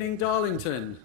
In Darlington.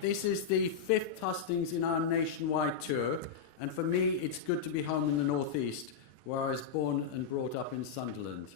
This is the 5th hustings in our nationwide tour, and for me it's good to be home in the northeast, where I was born and brought up in Sunderland.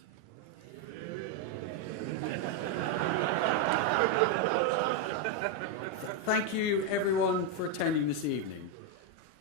Thank you everyone for attending this evening.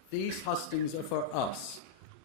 These hustings are for us,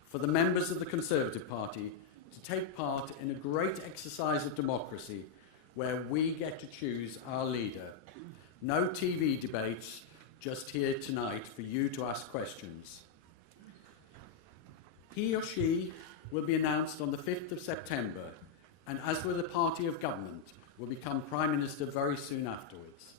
for the members of the Conservative Party, to take part in a great exercise of democracy where we get to choose our leader. No TV debates, just here tonight for you to ask questions. He or she will be announced on the 5th of September, and as with the party of government, will become Prime Minister very soon afterwards.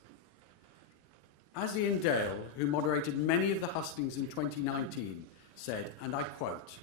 As Ian Dale, who moderated many of the hustings in 2019, said, and I quote,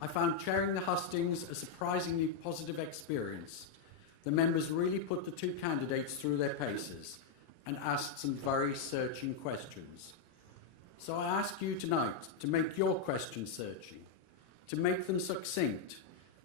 "I found chairing the hustings a surprisingly positive experience. The members really put the two candidates through their paces and asked some very searching questions. So I ask you tonight to make your questions searching, to make them succinct,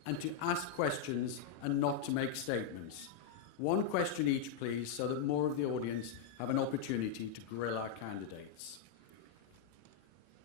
and to ask questions and not to make statements. One question each, please, so that more of the audience have an opportunity to grill our candidates."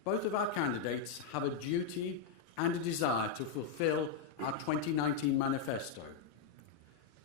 Both of our candidates have a duty and a desire to fulfil our 2019 manifesto.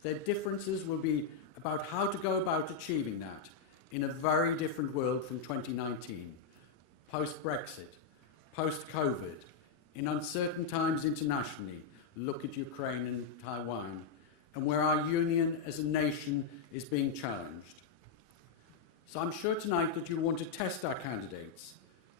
Their differences will be about how to go about achieving that in a very different world from 2019, post-Brexit, post-COVID, in uncertain times internationally, look at Ukraine and Taiwan, and where our union as a nation is being challenged. So I'm sure tonight that you'll want to test our candidates,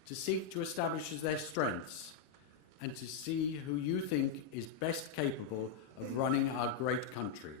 to seek to establish their strengths, and to see who you think is best capable of running our great country.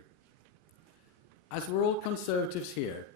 As we're all Conservatives here,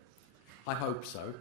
I hope so,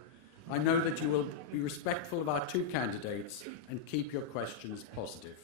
I know that you will be respectful of our two candidates and keep your questions positive.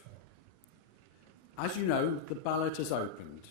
As you know, the ballot has opened.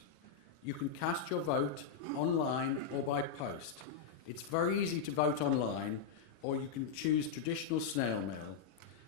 You can cast your vote online or by post. It's very easy to vote online, or you can choose traditional snail mail.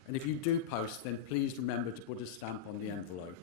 And if you do post, then please remember to put a stamp on the envelope.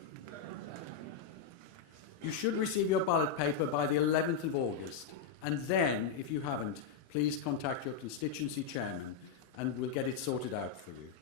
You should receive your ballot paper by the 11th of August. And then, if you haven't, please contact your constituency chairman and we'll get it sorted out for you.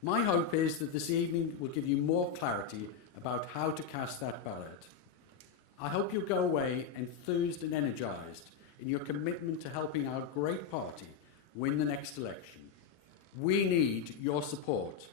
My hope is that this evening will give you more clarity about how to cast that ballot. I hope you'll go away enthused and energised in your commitment to helping our great party win the next election. We need your support.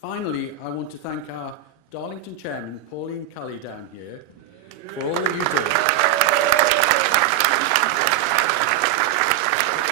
Finally, I want to thank our Darlington chairman, Pauline Cully, down here, for all that you do.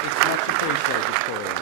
It's much appreciated for him.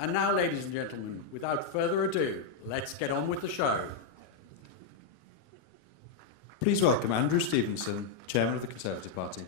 And now, ladies and gentlemen, without further ado, let's get on with the show. Please welcome Andrew Stevenson, Chairman of the Conservative Party.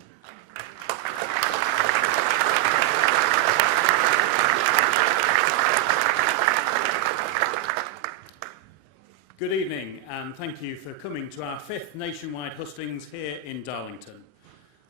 Good evening, and thank you for coming to our 5th nationwide hustings here in Darlington.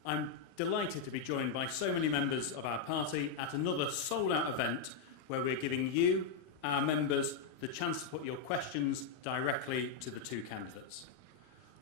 I'm delighted to be joined by so many members of our party at another sold-out event where we're giving you, our members, the chance to put your questions directly to the two candidates.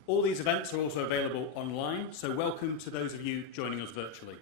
All these events are also available online, so welcome to those of you joining us virtually.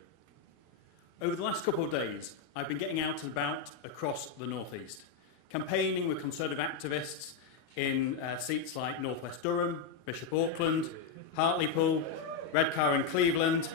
Over the last couple of days, I've been getting out and about across the North East, campaigning with Conservative activists in seats like North West Durham, Bishop Auckland, Hartlepool, Redcar and Cleveland,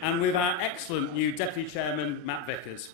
and with our excellent new Deputy Chairman, Matt Vickers.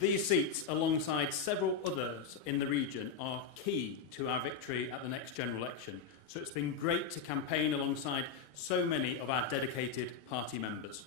These seats, alongside several others in the region, are key to our victory at the next general election. So it's been great to campaign alongside so many of our dedicated party members.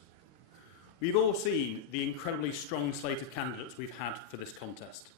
We've all seen the incredibly strong slate of candidates we've had for this contest.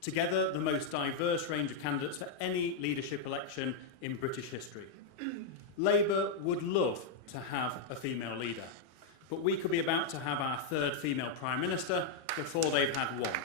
Together, the most diverse range of candidates for any leadership election in British history. Labour would love to have a female leader, but we could be about to have our 3rd female Prime Minister before they've had one.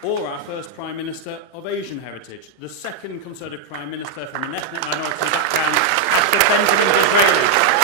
Or our first Prime Minister of Asian heritage, the 2nd Conservative Prime Minister from an ethnic minority background after Benjamin Disraeli.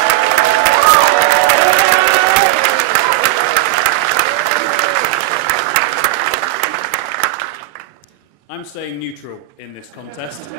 staying neutral in this contest,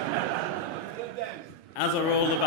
as are all of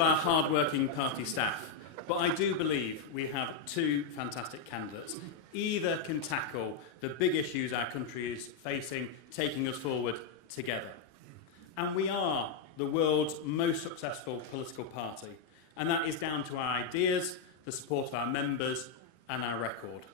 our hard-working party staff. But I do believe we have two fantastic candidates. Either can tackle the big issues our country is facing, taking us forward together. And we are the world's most successful political party. And that is down to our ideas, the support of our members, and our record.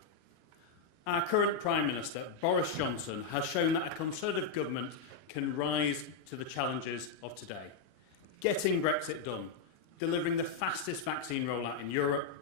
Our current Prime Minister, Boris Johnson, has shown that a Conservative government can rise to the challenges of today. Getting Brexit done, delivering the fastest vaccine rollout in Europe,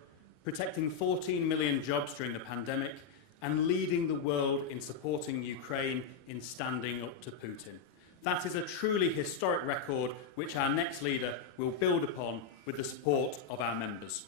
protecting 14 million jobs during the pandemic, and leading the world in supporting Ukraine in standing up to Putin. That is a truly historic record which our next leader will build upon with the support of our members.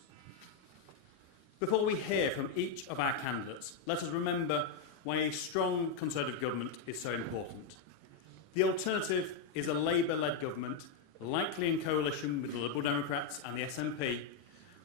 Before we hear from each of our candidates, let us remember why a strong Conservative government is so important. The alternative is a Labour-led government, likely in coalition with the Liberal Democrats and the SNP,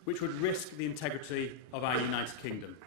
which would risk the integrity of our United Kingdom.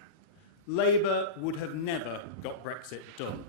Labour would have never got Brexit done.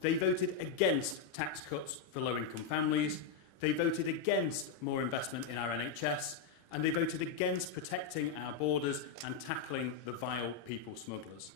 They voted against tax cuts for low-income families, they voted against more investment in our NHS, and they voted against protecting our borders and tackling the vile people smugglers.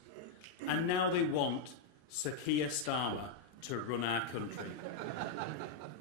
And now they want Sir Keir Starmer to run our country,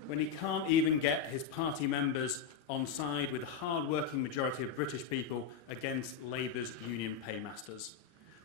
when he can't even get his party members on side with the hard-working majority of British people against Labour's union paymasters.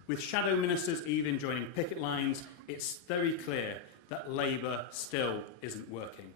With shadow ministers even joining picket lines, it's very clear that Labour still isn't working.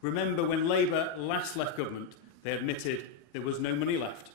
Remember, when Labour last left government, they admitted there was no money left,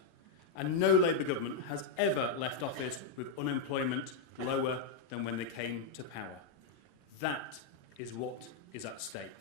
and no Labour government has ever left office with unemployment lower than when they came to power. That is what is at stake.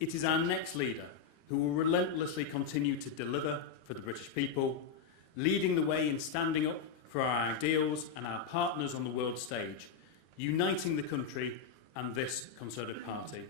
It is our next leader who will relentlessly continue to deliver for the British people, leading the way in standing up for our ideals and our partners on the world stage, uniting the country and this Conservative Party.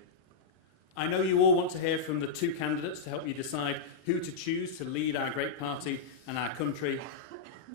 I know you all want to hear from the two candidates to help you decide who to choose to lead our great party and our country.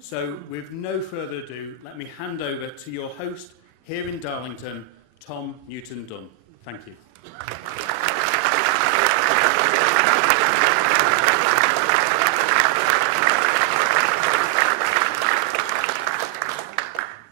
So, with no further ado, let me hand over to your host here in Darlington, Tom Newton-Dunn. Thank you.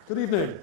Good evening.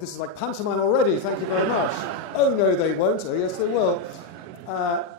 This is like pantomime already, thank you very much. Oh no, they won't. Oh yes, they will.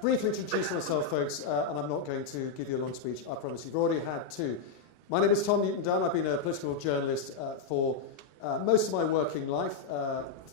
Briefly introduce myself, folks, and I'm not going to give you a long speech, I promise. You've already had two. My name is Tom Newton-Dunn. I've been a political journalist for most of my working life.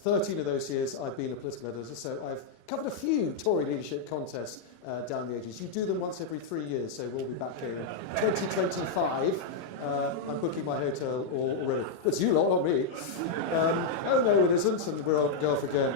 13 of those years I've been a political editor, so I've covered a few Tory leadership contests down the ages. You do them once every 3 years, so we'll be back in 2025. I'm booking my hotel already. It's you lot, not me. Oh no, it isn't, and we'll go off again.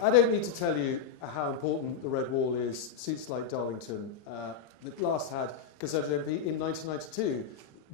I don't need to tell you how important the Red Wall is. Seats like Darlington, that last had Conservative MP in 1992.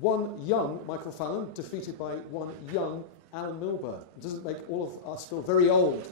One young Michael Fallon defeated by one young Alan Milburn. It doesn't make all of us feel very old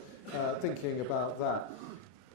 thinking about that.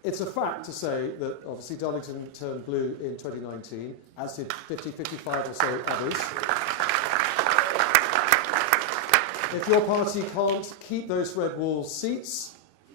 It's a fact to say that obviously Darlington turned blue in 2019, as did 50, 55 or so others. If your party can't keep those Red Wall seats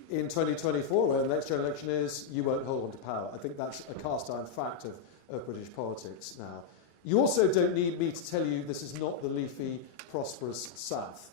in 2024, where the next general election is, you won't hold on to power. I think that's a cast-iron fact of British politics now. You also don't need me to tell you this is not the leafy, prosperous South.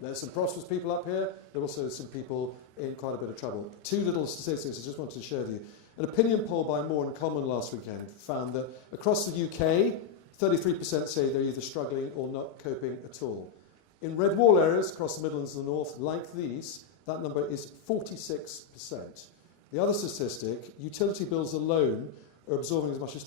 There's some prosperous people up here. There are also some people in quite a bit of trouble. Two little statistics I just wanted to share with you. An opinion poll by More in Common last weekend found that across the UK, 33% say they're either struggling or not coping at all. In Red Wall areas across the Midlands and the North, like these, that number is 46%. The other statistic, utility bills alone are absorbing as much as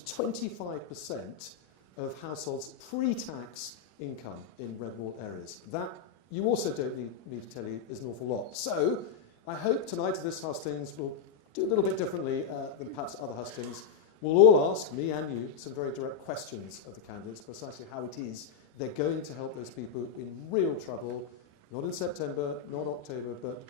25% of households' pre-tax income in Red Wall areas. That, you also don't need me to tell you, is an awful lot. So, I hope tonight at this hustings we'll do a little bit differently than perhaps other hustings. We'll all ask, me and you, some very direct questions of the candidates, precisely how it is they're going to help those people in real trouble, not in September, not October, but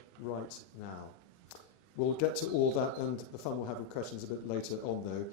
right now. We'll get to all that, and the fun we'll have with questions a bit later on, though.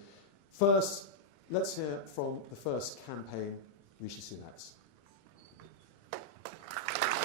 First, let's hear from the first campaign, Rishi Sunak's.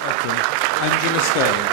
Angela Sterling.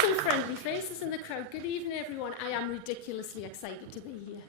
Some friendly faces in the crowd. Good evening, everyone. I am ridiculously excited to be here.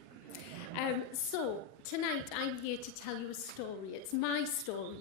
So, tonight I'm here to tell you a story. It's my story.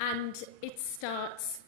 And it starts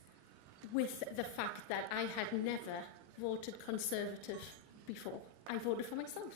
with the fact that I had never voted Conservative before. I voted for myself.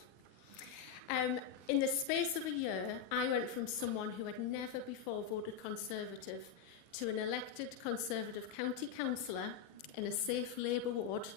In the space of a year, I went from someone who had never before voted Conservative to an elected Conservative county councillor in a safe Labour ward.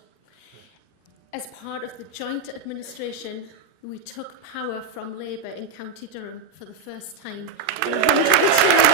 As part of the joint administration, we took power from Labour in County Durham for the first time in 102 years.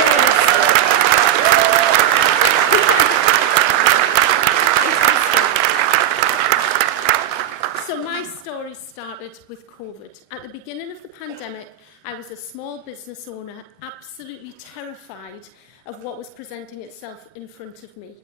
So my story started with COVID. At the beginning of the pandemic, I was a small business owner, absolutely terrified of what was presenting itself in front of me.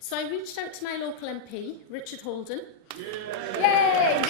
So I reached out to my local MP, Richard Holden. Yay!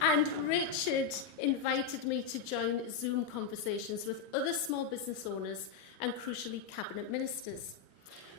And Richard invited me to join Zoom conversations with other small business owners and, crucially, cabinet ministers.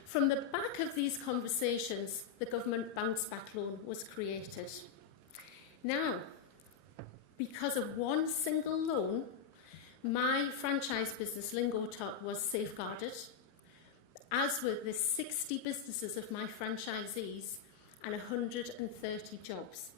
From the back of these conversations, the government bounce back loan was created. Now, because of one single loan, my franchise business, Lingotot, was safeguarded, as were the 60 businesses of my franchisees and 130 jobs.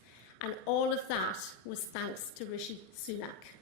And all of that was thanks to Rishi Sunak.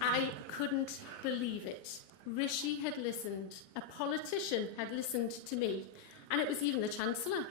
I couldn't believe it. Rishi had listened, a politician had listened to me, and it was even the Chancellor.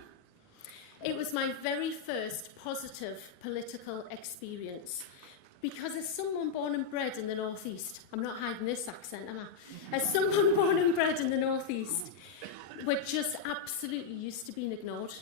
It was my very first positive political experience. Because as someone born and bred in the North East, I'm not hiding this accent, am I? As someone born and bred in the North East, we're just absolutely used to being ignored.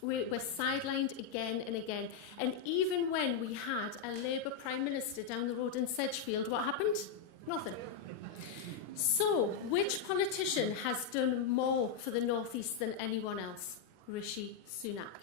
We're sidelined again and again. And even when we had a Labour Prime Minister down the road in Sedgefield, what happened? Nothing. So, which politician has done more for the North East than anyone else? Rishi Sunak.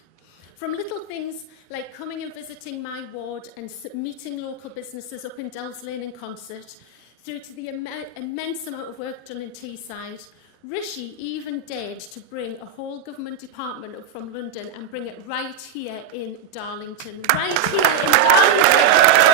From little things like coming and visiting my ward and meeting local businesses up in Delves Lane in concert, through to the immense amount of work done in Teesside, Rishi even dared to bring a whole government department up from London and bring it right here in Darlington. Right here in Darlington!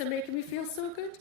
Are making me feel so good.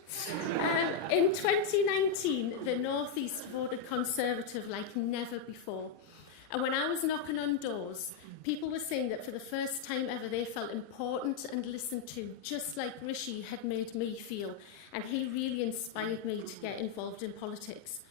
In 2019, the North East voted Conservative like never before. And when I was knocking on doors, people were saying that for the first time ever they felt important and listened to, just like Rishi had made me feel. And he really inspired me to get involved in politics.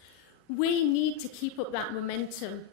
We need to keep up that momentum.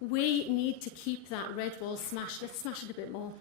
We need to keep that red wall smashed. Let's smash it a bit more.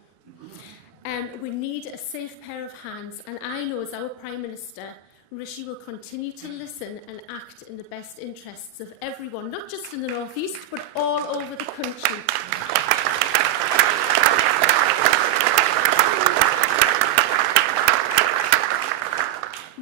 We need a safe pair of hands, and I know as our Prime Minister, Rishi will continue to listen and act in the best interests of everyone, not just in the North East, but all over the country.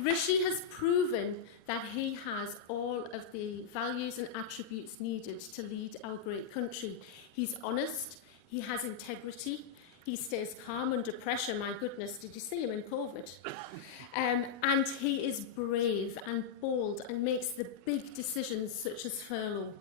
Rishi has proven that he has all of the values and attributes needed to lead our great country. He's honest, he has integrity, he stays calm under pressure. My goodness, did you see him in COVID? And he is brave and bold and makes the big decisions such as furlough.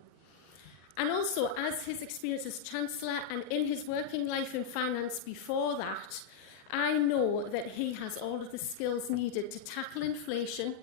And also, as his experience as Chancellor and in his working life in finance before that, I know that he has all of the skills needed to tackle inflation,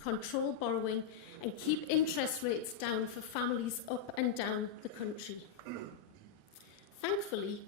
control borrowing, and keep interest rates down for families up and down the country. Thankfully,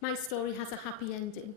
my story has a happy ending.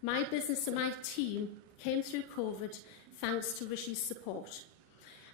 My business and my team came through COVID thanks to Rishi's support.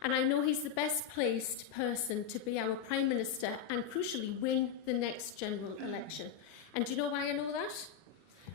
And I know he's the best placed person to be our Prime Minister and, crucially, win the next general election. And do you know why I know that?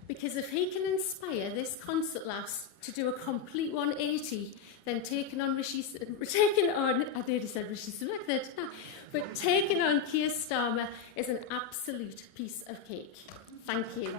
Because if he can inspire this concert lass to do a complete 180, then taking on I nearly said Rishi Sunak there, didn't I? But taking on Keir Starmer is an absolute piece of cake. Thank you.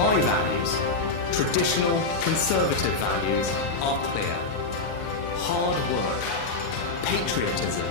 My values, traditional Conservative values, are clear. Hard work, patriotism,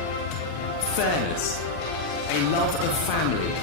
fairness, a love of family,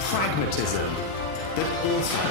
pragmatism, but also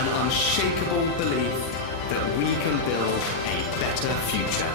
an unshakable belief that we can build a better future.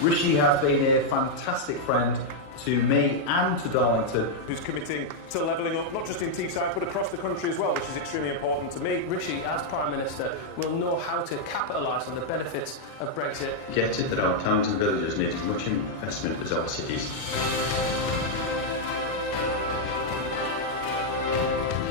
Rishi has been a fantastic friend to me and to Darlington. Who's committing to levelling up, not just in Teesside, but across the country as well, which is extremely important to me. Rishi, as Prime Minister, will know how to capitalise on the benefits of Brexit. Get it that our towns and villages need as much investment as our cities.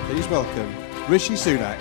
Please welcome Rishi Sunak.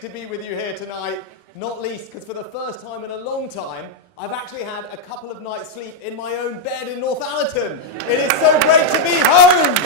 To be with you here tonight, not least because for the first time in a long time, I've actually had a couple of nights' sleep in my own bed in Northallerton. It is so great to be home!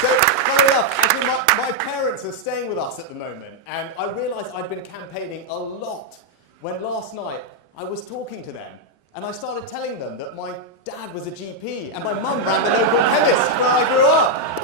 So, funny enough, actually my parents are staying with us at the moment, and I realised I'd been campaigning a lot when last night I was talking to them. And I started telling them that my dad was a GP and my mum ran the local chemist where I grew up.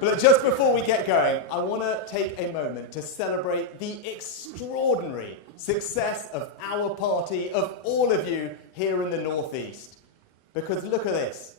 But just before we get going, I want to take a moment to celebrate the extraordinary success of our party, of all of you here in the North East. Because look at this.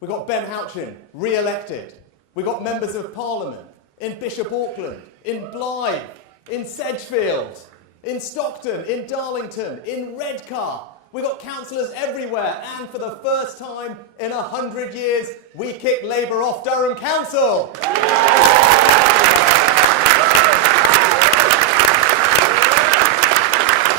We've got Ben Houchin re-elected. We've got members of Parliament in Bishop Auckland, in Blythe, in Sedgefield, in Stockton, in Darlington, in Redcar. We've got councillors everywhere, and for the first time in 100 years, we kicked Labour off Durham Council.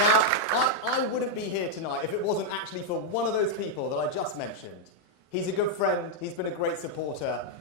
Now, I wouldn't be here tonight if it wasn't actually for one of those people that I just mentioned. He's a good friend, he's been a great supporter.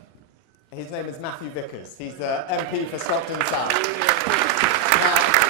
His name is Matthew Vickers. He's the MP for Stockton South. Now,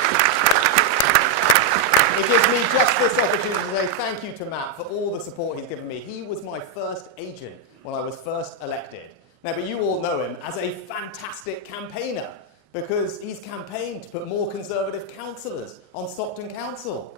it gives me just this opportunity to say thank you to Matt for all the support he's given me. He was my first agent when I was first elected. Now, but you all know him as a fantastic campaigner because he's campaigned to put more Conservative councillors on Stockton Council.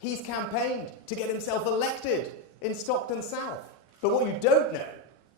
He's campaigned to get himself elected in Stockton South. But what you don't know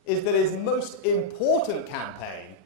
is that his most important campaign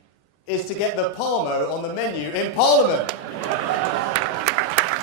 is to get the Parmo on the menu in Parliament.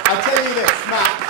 I tell you this, Matt,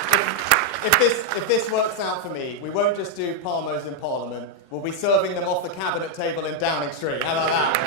if this works out for me, we won't just do Parmos in Parliament, we'll be serving them off the cabinet table in Downing Street. How about that?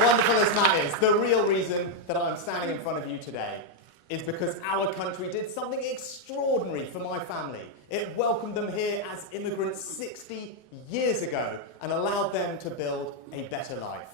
Wonderful as Matt is, the real reason that I'm standing in front of you today is because our country did something extraordinary for my family. It welcomed them here as immigrants 60 years ago and allowed them to build a better life.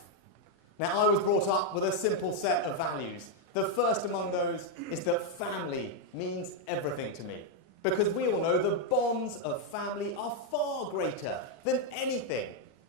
Now, I was brought up with a simple set of values. The first among those is that family means everything to me. Because we all know the bonds of family are far greater than anything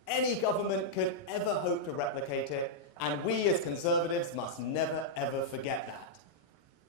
any government could ever hope to replicate it, and we as Conservatives must never ever forget that.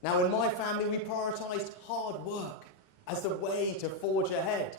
Now, in my family, we prioritised hard work as the way to forge ahead.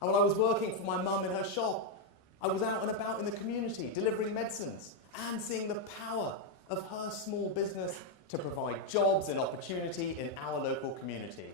And when I was working for my mum in her shop, I was out and about in the community, delivering medicines and seeing the power of her small business to provide jobs and opportunity in our local community.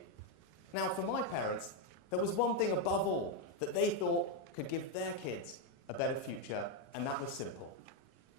Now, for my parents, there was one thing above all that they thought could give their kids a better future, and that was simple.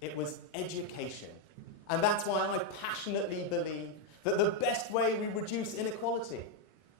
It was education. And that's why I passionately believe that the best way we reduce inequality,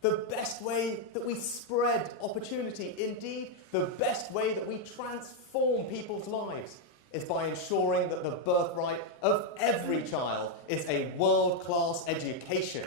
the best way that we spread opportunity, indeed, the best way that we transform people's lives is by ensuring that the birthright of every child is a world-class education.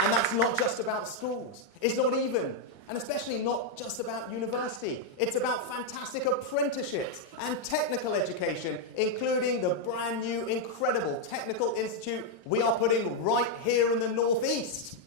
And that's not just about schools. It's not even, and especially not just about university. It's about fantastic apprenticeships and technical education, including the brand new, incredible Technical Institute we are putting right here in the North East.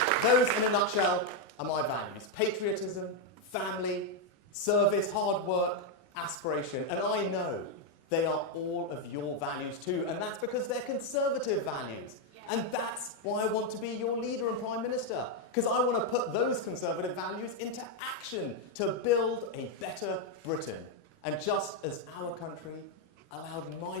those in a nutshell are my values. Patriotism, family, service, hard work, aspiration. And I know they are all of your values too. And that's because they're Conservative values. And that's why I want to be your leader and Prime Minister. Because I want to put those Conservative values into action to build a better Britain. And just as our country allowed my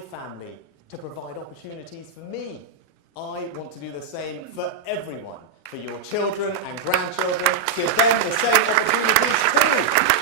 family to provide opportunities for me, I want to do the same for everyone, for your children and grandchildren, give them the same opportunities too.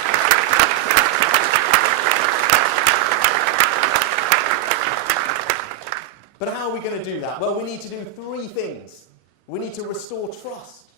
But how are we going to do that? Well, we need to do three things. We need to restore trust,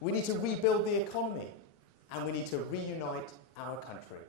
we need to rebuild the economy, and we need to reunite our country.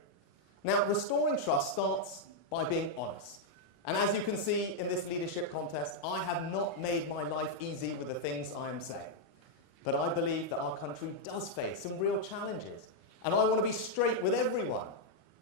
Now, restoring trust starts by being honest. And as you can see in this leadership contest, I have not made my life easy with the things I am saying. But I believe that our country does face some real challenges. And I want to be straight with everyone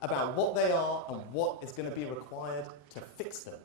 about what they are and what is going to be required to fix them.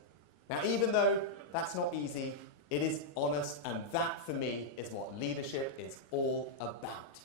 Now, even though that's not easy, it is honest, and that, for me, is what leadership is all about.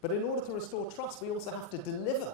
But in order to restore trust, we also have to deliver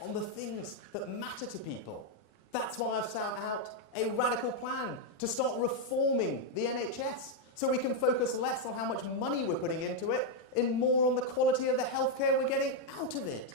on the things that matter to people. That's why I've set out a radical plan to start reforming the NHS, so we can focus less on how much money we're putting into it and more on the quality of the healthcare we're getting out of it.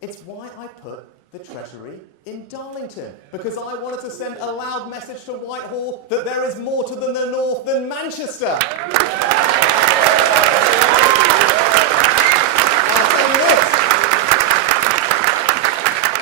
It's why I put the Treasury in Darlington, because I wanted to send a loud message to Whitehall that there is more to the north than Manchester.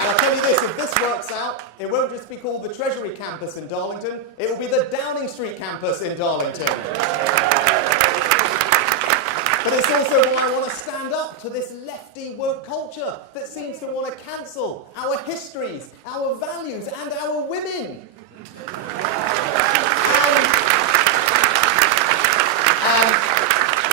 I'll tell you this, if this works out, it won't just be called the Treasury campus in Darlington, it will be the Downing Street campus in Darlington. But it's also why I want to stand up to this lefty woke culture that seems to want to cancel our histories, our values, and our women. And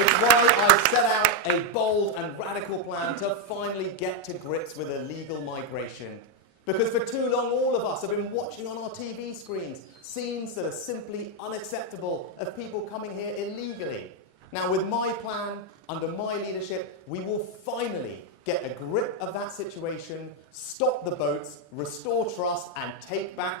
it's why I set out a bold and radical plan to finally get to grips with illegal migration. Because for too long, all of us have been watching on our TV screens scenes that are simply unacceptable of people coming here illegally. Now, with my plan, under my leadership, we will finally get a grip of that situation, stop the boats, restore trust, and take back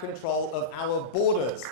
control of our borders.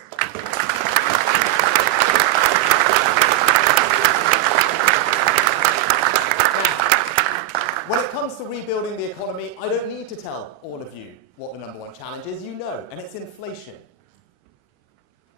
When it comes to rebuilding the economy, I don't need to tell all of you what the number one challenge is. You know, and it's inflation.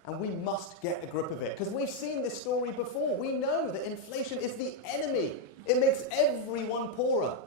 And we must get a grip of it, because we've seen this story before. We know that inflation is the enemy. It makes everyone poorer.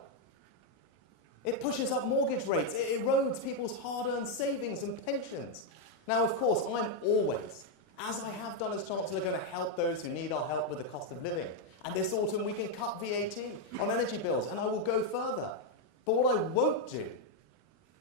It pushes up mortgage rates. It erodes people's hard-earned savings and pensions. Now, of course, I'm always, as I have done as Chancellor, going to help those who need our help with the cost of living. And this autumn, we can cut VAT on energy bills, and I will go further. But what I won't do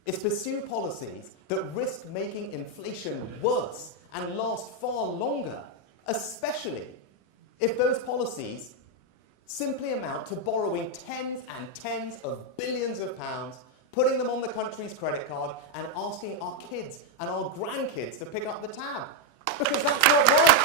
is pursue policies that risk making inflation worse and last far longer, especially if those policies simply amount to borrowing tens and tens of billions of pounds, putting them on the country's credit card, and asking our kids and our grandkids to pick up the tab. Because that's not right.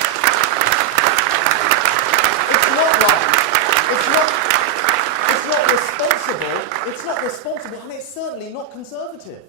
It's not right. It's not responsible. It's not responsible, and it's certainly not Conservative.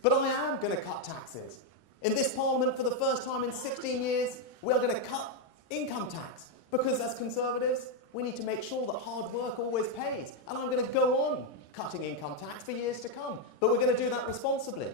But I am going to cut taxes. In this Parliament, for the first time in 16 years, we are going to cut income tax. Because as Conservatives, we need to make sure that hard work always pays. And I'm going to go on cutting income tax for years to come. But we're going to do that responsibly.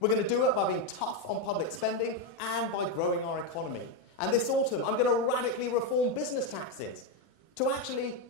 We're going to do it by being tough on public spending and by growing our economy. And this autumn, I'm going to radically reform business taxes to actually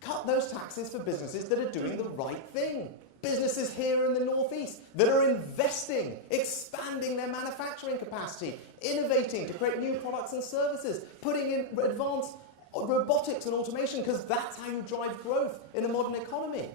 cut those taxes for businesses that are doing the right thing. Businesses here in the northeast that are investing, expanding their manufacturing capacity, innovating to create new products and services, putting in advanced robotics and automation, because that's how you drive growth in a modern economy.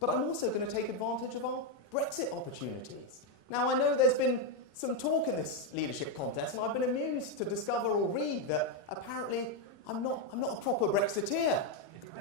But I'm also going to take advantage of our Brexit opportunities. Now, I know there's been some talk in this leadership contest, and I've been amused to discover or read that apparently I'm not a proper Brexiteer.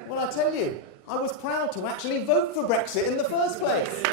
Well, I tell you, I was proud to actually vote for Brexit in the first place.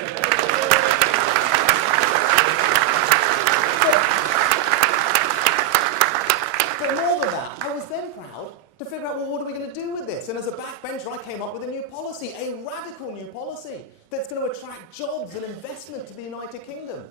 But more than that, I was then proud to figure out, well, what are we going to do with this? And as a backbencher, I came up with a new policy, a radical new policy that's going to attract jobs and investment to the United Kingdom.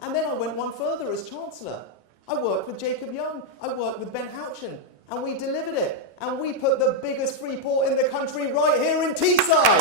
And then I went one further as Chancellor. I worked with Jacob Young, I worked with Ben Houchin, and we delivered it. And we put the biggest free port in the country right here in Teesside.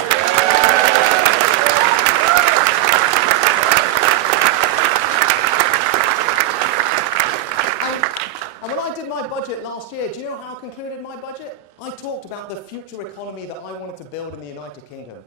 And when I did my budget last year, do you know how I concluded my budget? I talked about the future economy that I wanted to build in the United Kingdom.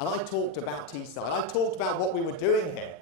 And I talked about Teesside. I talked about what we were doing here.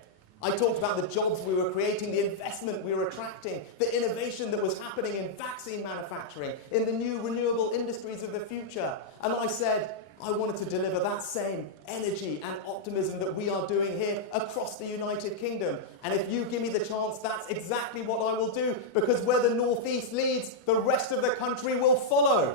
I talked about the jobs we were creating, the investment we were attracting, the innovation that was happening in vaccine manufacturing, in the new renewable industries of the future. And I said, I wanted to deliver that same energy and optimism that we are doing here across the United Kingdom. And if you give me the chance, that's exactly what I will do, because where the North East leads, the rest of the country will follow.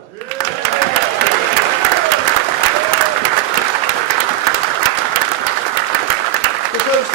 Because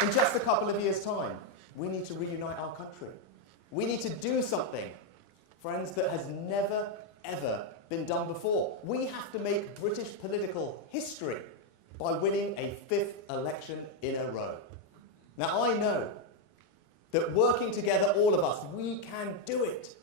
in just a couple of years' time, we need to reunite our country. We need to do something, friends, that has never, ever been done before. We have to make British political history by winning a 5th election in a row. Now, I know that working together, all of us, we can do it.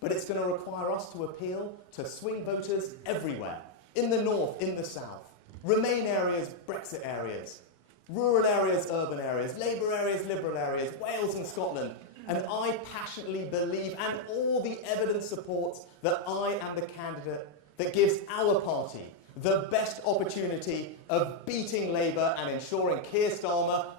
But it's going to require us to appeal to swing voters everywhere, in the north, in the south, Remain areas, Brexit areas, rural areas, urban areas, Labour areas, Liberal areas, Wales and Scotland. And I passionately believe, and all the evidence supports, that I am the candidate that gives our party the best opportunity of beating Labour and ensuring Keir Starmer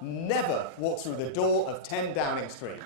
never walks through the door of 10 Downing Street.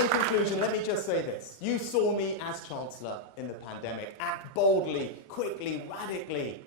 In conclusion, let me just say this. You saw me as Chancellor in the pandemic act boldly, quickly, radically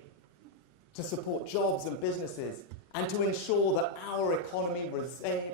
to support jobs and businesses and to ensure that our economy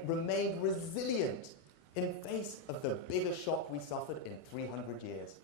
remained resilient in face of the biggest shock we suffered in 300 years.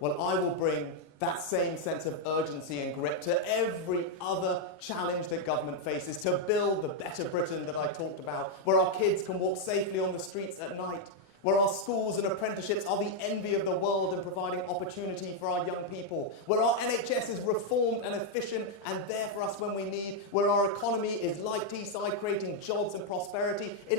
Well, I will bring that same sense of urgency and grit to every other challenge that government faces to build the better Britain that I talked about, where our kids can walk safely on the streets at night, where our schools and apprenticeships are the envy of the world and providing opportunity for our young people, where our NHS is reformed and efficient and there for us when we need, where our economy is like Teesside, creating jobs and prosperity in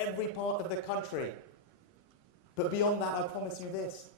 every part of the country. But beyond that, I promise you this.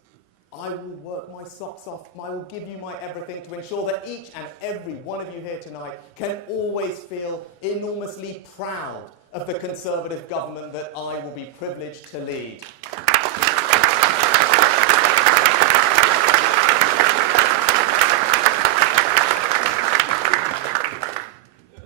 I will work my socks off. I will give you my everything to ensure that each and every one of you here tonight can always feel enormously proud of the Conservative government that I will be privileged to lead.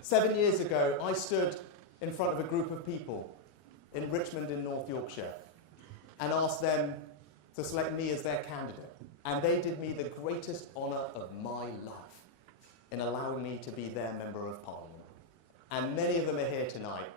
7 years ago, I stood in front of a group of people in Richmond in North Yorkshire and asked them to select me as their candidate. And they did me the greatest honour of my life in allowing me to be their Member of Parliament. And many of them are here tonight.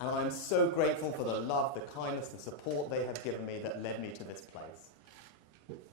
And I am so grateful for the love, the kindness, the support they have given me that led me to this place.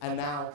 And now,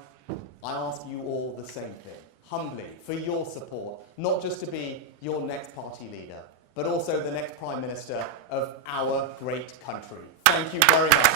I ask you all the same thing, humbly, for your support, not just to be your next party leader, but also the next Prime Minister of our great country. Thank you very much.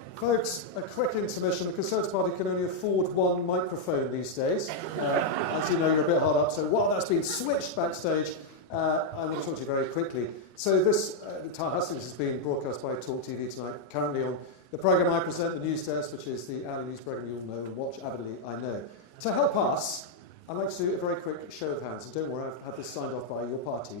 Folks, a quick intermission. The Conservative Party can only afford one microphone these days. As you know, you're a bit hard up. So while that's been switched backstage, I want to talk to you very quickly. So this Tower Hustings has been broadcast by Talk TV tonight, currently on the programme I present, the News Desk, which is the hourly news programme you all know and watch avidly, I know. To help us, I'd like to do a very quick show of hands. And don't worry, I've had this signed off by your party.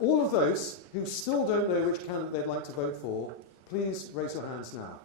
All of those who still don't know which candidate they'd like to vote for, please raise your hands now.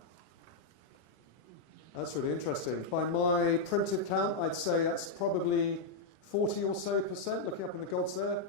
That's really interesting. By my primitive count, I'd say that's probably 40 or so %, looking up in the gods there.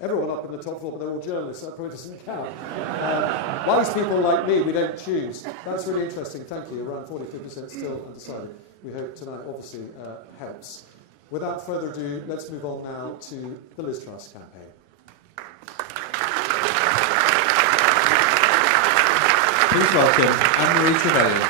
everyone up in the top floor, but they're all journalists, so that probably doesn't count. Wise people like me, we don't choose. That's really interesting, thank you. Around 40-50% still undecided. We hope tonight obviously helps. Without further ado, let's move on now to the Liz Truss campaign. Please welcome Anne-Marie Trevelyan.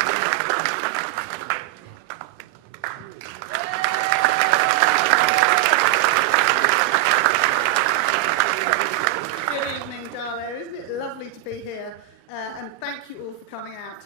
And thank you all for coming out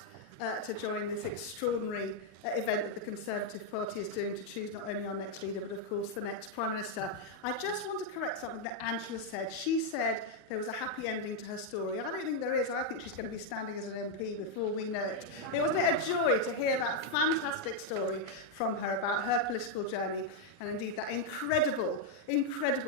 to join this extraordinary event that the Conservative Party is doing to choose not only our next leader, but of course the next Prime Minister. I just want to correct something that Angela said. She said there was a happy ending to her story. I don't think there is. I think she's going to be standing as an MP before we know it. It wasn't a joy to hear that fantastic story from her about her political journey, and indeed that incredible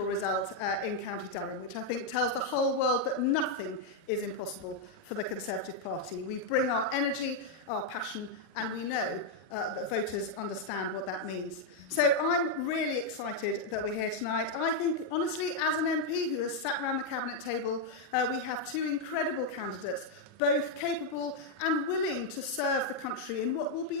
result in County Durham, which I think tells the whole world that nothing is impossible for the Conservative Party. We bring our energy, our passion, and we know that voters understand what that means. So I'm really excited that we're here tonight. I think, honestly, as an MP who has sat around the Cabinet table, we have two incredible candidates, both capable and willing to serve the country in what will be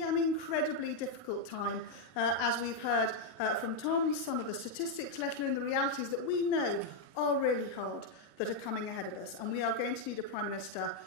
an incredibly difficult time, as we've heard from Tom, some of the statistics, let alone the realities that we know are really hard that are coming ahead of us. And we are going to need a Prime Minister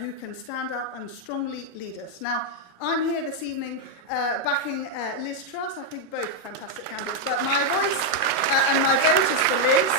who can stand up and strongly lead us. Now, I'm here this evening backing Liz Truss. I think both fantastic candidates, but my voice and my vote is for Liz.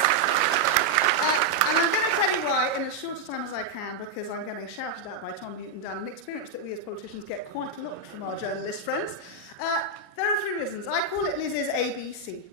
And I'm going to tell you why in as short a time as I can, because I'm getting shouted at by Tom Newton-Dunn, an experience that we as politicians get quite a lot from our journalist friends. There are three reasons. I call it Liz's ABC.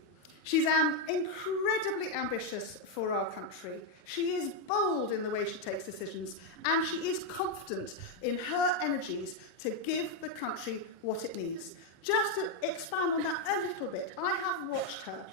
She's incredibly ambitious for our country. She is bold in the way she takes decisions, and she is confident in her energies to give the country what it needs. Just to expand on that a little bit, I have watched her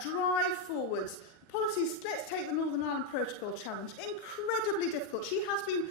drive forwards policies. Let's take the Northern Ireland Protocol challenge. Incredibly difficult. She has been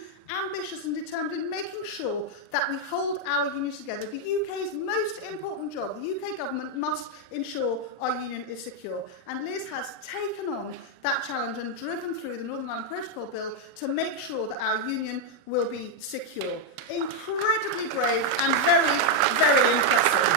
ambitious and determined in making sure that we hold our union together. The UK's most important job, the UK government must ensure our union is secure. And Liz has taken on that challenge and driven through the Northern Ireland Protocol Bill to make sure that our union will be secure. Incredibly brave and very, very impressive.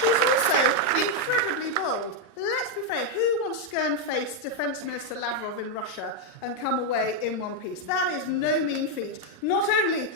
She's also incredibly bold. Let's be fair, who wants to go and face Defence Minister Lavrov in Russia and come away in one piece? That is no mean feat. Not only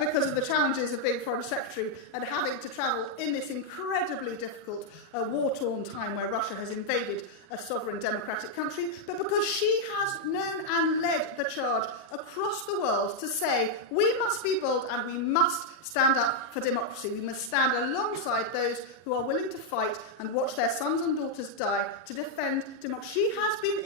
because of the challenges of being Foreign Secretary and having to travel in this incredibly difficult war-torn time where Russia has invaded a sovereign democratic country, but because she has known and led the charge across the world to say we must be bold and we must stand up for democracy. We must stand alongside those who are willing to fight and watch their sons and daughters die to defend democracy. She has been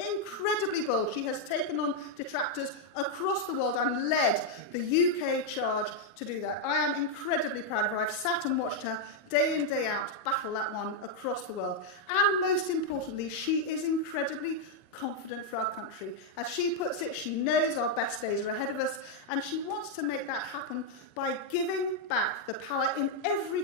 incredibly bold. She has taken on detractors across the world and led the UK charge to do that. I am incredibly proud of her. I've sat and watched her day in, day out, battle that one across the world. And most importantly, she is incredibly confident for our country. As she puts it, she knows our best days are ahead of us, and she wants to make that happen by giving back the power in every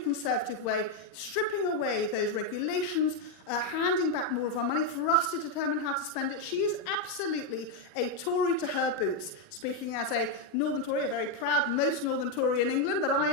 Conservative way, stripping away those regulations, handing back more of our money for us to determine how to spend it. She is absolutely a Tory to her boots. Speaking as a Northern Tory, a very proud, most Northern Tory in England that I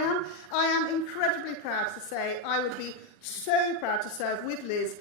am incredibly proud to say I would be so proud to serve with Liz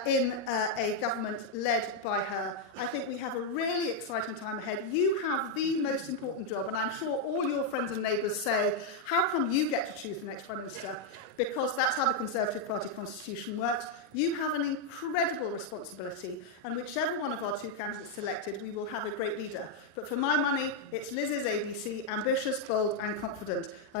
in a government led by her. I think we have a really exciting time ahead. You have the most important job, and I'm sure all your friends and neighbours say, how come you get to choose the next Prime Minister? Because that's how the Conservative Party constitution works. You have an incredible responsibility, and whichever one of our two candidates selected, we will have a great leader. But for my money, it's Liz's ABC, ambitious, bold and confident. I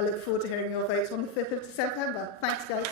look forward to hearing your votes on the 5th of September. Thanks, guys.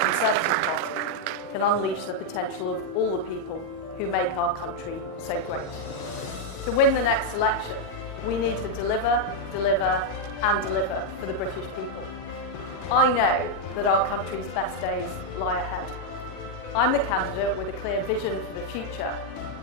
Conservative Party can unleash the potential of all the people who make our country so great. To win the next election, we need to deliver, deliver and deliver for the British people. I know that our country's best days lie ahead. I'm the candidate with a clear vision for the future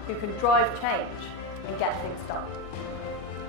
who can drive change and get things done.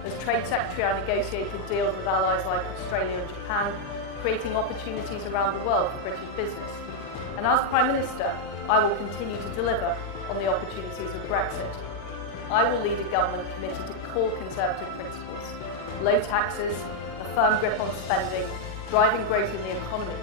As Trade Secretary, I negotiated deals with allies like Australia and Japan creating opportunities around the world for British business. And as Prime Minister, I will continue to deliver on the opportunities of Brexit. I will lead a government committed to core Conservative principles: low taxes, a firm grip on spending, driving growth in the economy,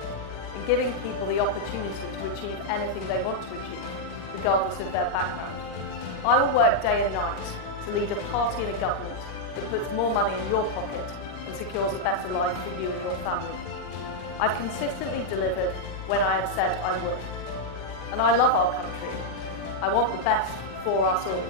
and giving people the opportunity to achieve anything they want to achieve, regardless of their background. I will work day and night to lead a party and a government that puts more money in your pocket and secures a better life for you and your family. I've consistently delivered when I have said I would. And I love our country. I want the best for us all,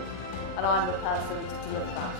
and I'm the person to deliver that.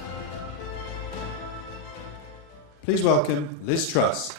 Please welcome Liz Truss.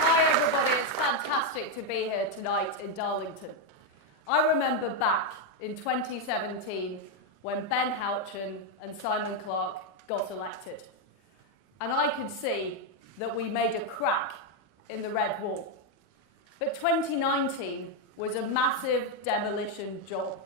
Hi everybody, it's fantastic to be here tonight in Darlington. I remember back in 2017 when Ben Houchen and Simon Clarke got elected. And I could see that we made a crack in the red wall. But 2019 was a massive demolition job.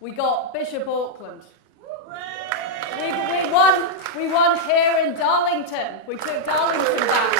We got Bishop Auckland. We won here in Darlington. We took Darlington back.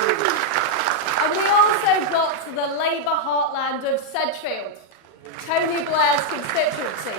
And we also got to the Labour heartland of Sedgefield, Tony Blair's constituency.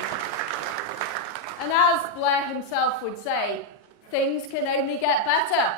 And as Blair himself would say, things can only get better.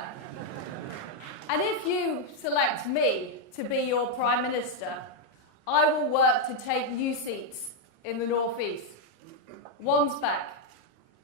And if you select me to be your Prime Minister, I will work to take new seats in the North East. Wansbeck.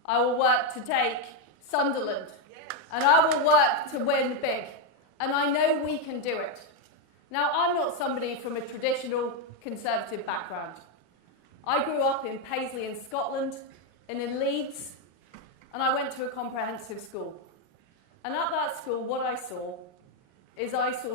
I will work to take Sunderland. And I will work to win big. And I know we can do it. Now, I'm not somebody from a traditional Conservative background. I grew up in Paisley in Scotland and in Leeds, and I went to a comprehensive school. And at that school, what I saw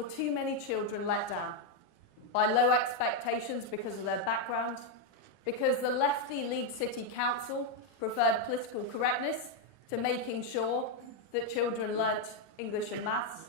too many children let down by low expectations because of their background, because the lefty Leeds City Council preferred political correctness to making sure that children learnt English and maths,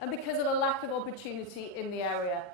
and because of a lack of opportunity in the area.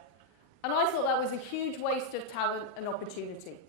And I thought that was a huge waste of talent and opportunity.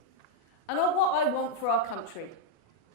And what I want for our country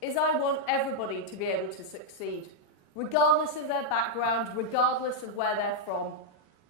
is I want everybody to be able to succeed, regardless of their background, regardless of where they're from.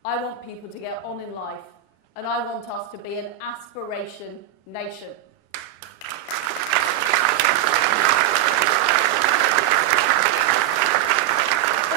I want people to get on in life, and I want us to be an aspiration nation. But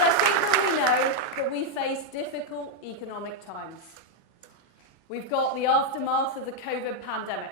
I think that we know that we face difficult economic times. We've got the aftermath of the COVID pandemic.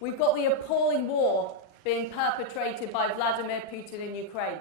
We've got the appalling war being perpetrated by Vladimir Putin in Ukraine.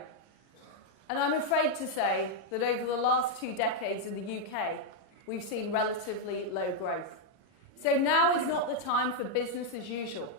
And I'm afraid to say that over the last 2 decades in the UK, we've seen relatively low growth. So now is not the time for business as usual.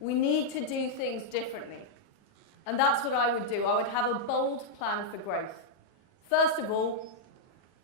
We need to do things differently. And that's what I would do. I would have a bold plan for growth. First of all,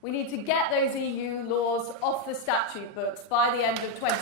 we need to get those EU laws off the statute books by the end of 2023.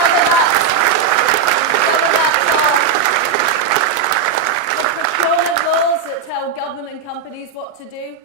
Whether that's the procurement laws that tell government and companies what to do,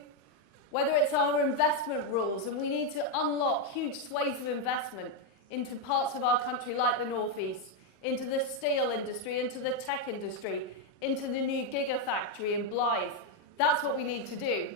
whether it's our investment rules, and we need to unlock huge swathes of investment into parts of our country like the North East, into the steel industry, into the tech industry, into the new gigafactory in Blythe. That's what we need to do.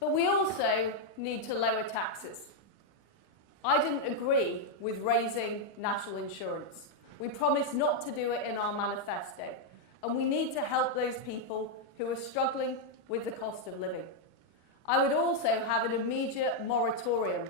But we also need to lower taxes. I didn't agree with raising national insurance. We promised not to do it in our manifesto. And we need to help those people who are struggling with the cost of living. I would also have an immediate moratorium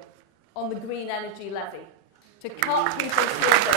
on the green energy levy to cut people's fuel bills.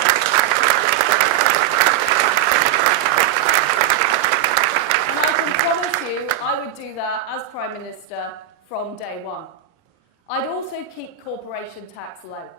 And I can promise you I would do that as Prime Minister from day one. I'd also keep corporation tax low.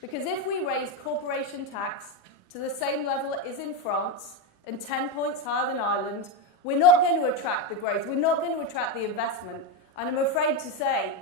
Because if we raise corporation tax to the same level it is in France and 10 points higher than Ireland, we're not going to attract the growth, we're not going to attract the investment, and I'm afraid to say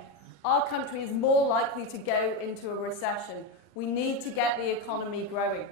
our country is more likely to go into a recession. We need to get the economy growing.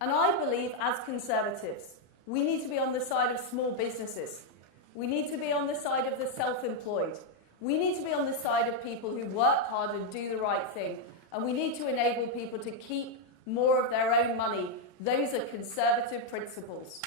And I believe as Conservatives, we need to be on the side of small businesses. We need to be on the side of the self-employed. We need to be on the side of people who work hard and do the right thing. And we need to enable people to keep more of their own money. Those are Conservative principles.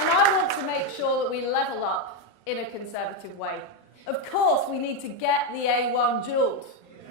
And I want to make sure that we level up in a Conservative way. Of course, we need to get the A1 jewelled.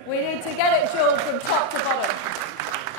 We need to get it jewelled from top to bottom.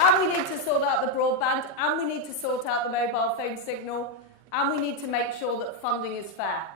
And we need to sort out the broadband, and we need to sort out the mobile phone signal, and we need to make sure that funding is fair.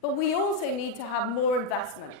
But we also need to have more investment.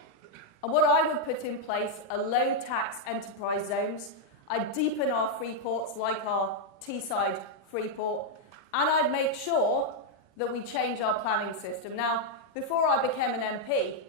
And what I would put in place are low-tax enterprise zones. I'd deepen our free ports like our Teesside free port, and I'd make sure that we change our planning system. Now, before I became an MP,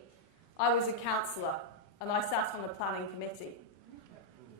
I was a councillor, and I sat on a planning committee.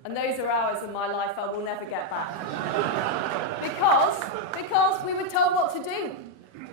And those are hours of my life I will never get back. because we were told what to do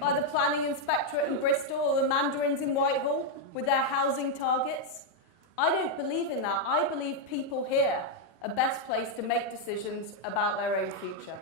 by the planning inspectorate in Bristol or the mandarins in Whitehall with their housing targets. I don't believe in that. I believe people here are best placed to make decisions about their own future.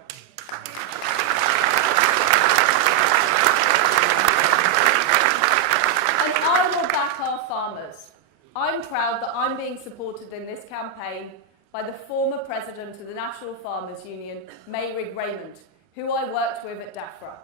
And I will back our farmers. I'm proud that I'm being supported in this campaign by the former president of the National Farmers Union, Mayrig Raymond, who I worked with at DAFRA.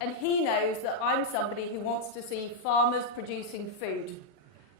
And he knows that I'm somebody who wants to see farmers producing food,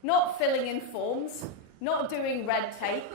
not filling in forms, not doing red tape,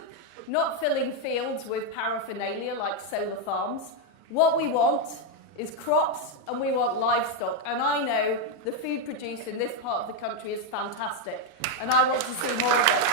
not filling fields with paraphernalia like solar farms. What we want is crops and we want livestock. And I know the food produced in this part of the country is fantastic. And I want to see more of it.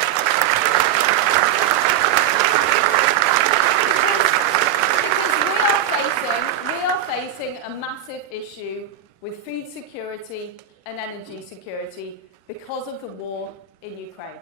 We are facing a massive issue with food security and energy security because of the war in Ukraine.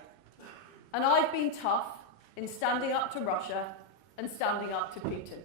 And I've been tough in standing up to Russia and standing up to Putin.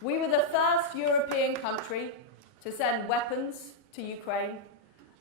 We were the first European country to send weapons to Ukraine,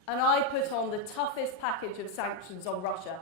and I put on the toughest package of sanctions on Russia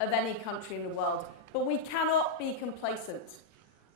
of any country in the world. But we cannot be complacent.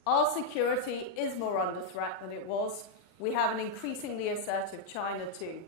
Our security is more under threat than it was. We have an increasingly assertive China too.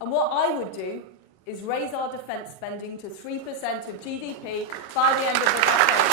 And what I would do is raise our defence spending to 3% of GDP by the end of the decade.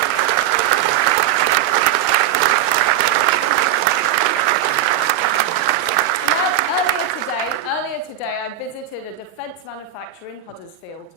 Earlier today, I visited a defence manufacturer in Huddersfield,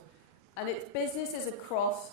and its businesses across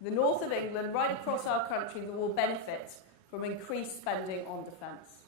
the north of England, right across our country, that will benefit from increased spending on defence.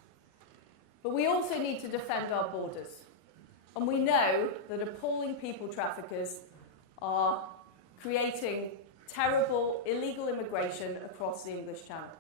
But we also need to defend our borders. And we know that appalling people traffickers are creating terrible illegal immigration across the English Channel.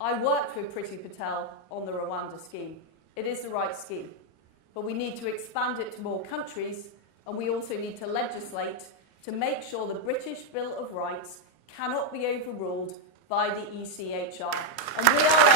I worked with Priti Patel on the Rwanda scheme. It is the right scheme. But we need to expand it to more countries, and we also need to legislate to make sure the British Bill of Rights cannot be overruled by the ECHR. And we are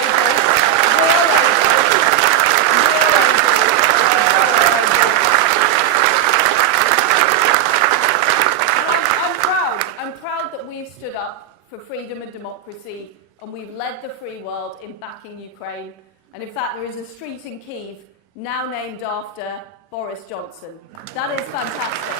I'm proud that we've stood up for freedom and democracy, and we've led the free world in backing Ukraine. And in fact, there is a street in Kyiv now named after Boris Johnson. That is fantastic.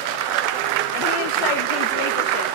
And he has shown his leadership.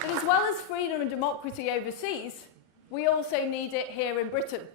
But as well as freedom and democracy overseas, we also need it here in Britain.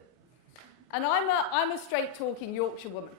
And I'm a straight-talking Yorkshire woman.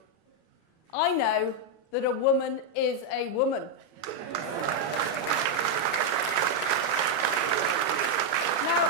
I know that a woman is a woman. Now,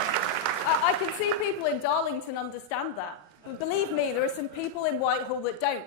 I can see people in Darlington understand that. But believe me, there are some people in Whitehall that don't.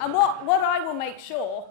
And what I will make sure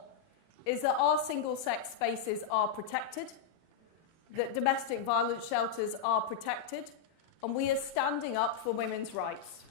is that our single-sex spaces are protected, that domestic violence shelters are protected, and we are standing up for women's rights.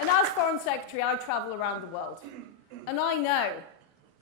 And as Foreign Secretary, I travel around the world. And I know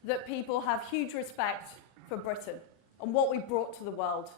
that people have huge respect for Britain and what we brought to the world,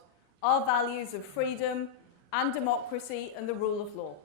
our values of freedom and democracy and the rule of law.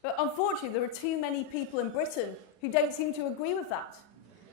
But unfortunately, there are too many people in Britain who don't seem to agree with that,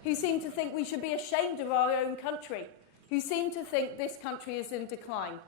who seem to think we should be ashamed of our own country, who seem to think this country is in decline.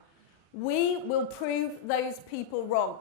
We will prove those people wrong.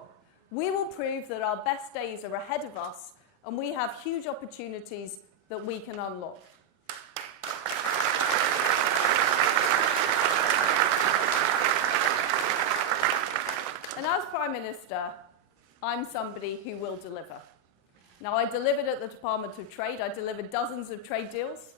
We will prove that our best days are ahead of us, and we have huge opportunities that we can unlock. And as Prime Minister, I'm somebody who will deliver. Now, I delivered at the Department of Trade. I delivered dozens of trade deals.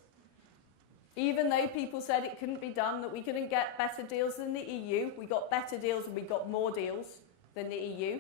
Even though people said it couldn't be done, that we couldn't get better deals than the EU, we got better deals and we got more deals than the EU.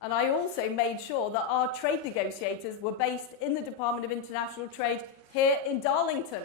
And I also made sure that our trade negotiators were based in the Department of International Trade here in Darlington.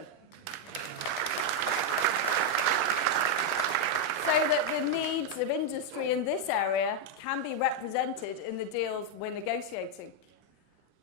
So that the needs of industry in this area can be represented in the deals we're negotiating.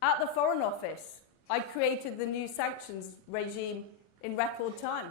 At the Foreign Office, I created the new sanctions regime in record time.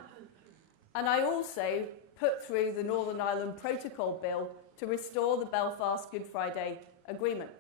And I also put through the Northern Ireland Protocol Bill to restore the Belfast Good Friday Agreement.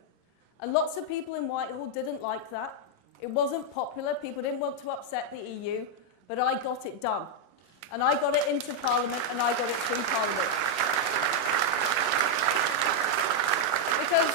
And lots of people in Whitehall didn't like that. It wasn't popular. People didn't want to upset the EU, but I got it done. And I got it into Parliament, and I got it through Parliament. Because,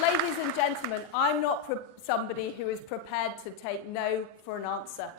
ladies and gentlemen, I'm not somebody who is prepared to take no for an answer.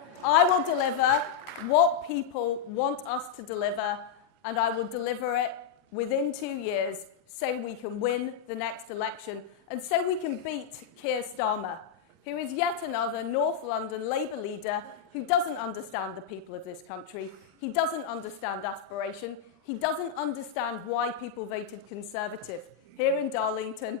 I will deliver what people want us to deliver, and I will deliver it within 2 years so we can win the next election and so we can beat Keir Starmer, who is yet another North London Labour leader who doesn't understand the people of this country. He doesn't understand aspiration. He doesn't understand why people voted Conservative here in Darlington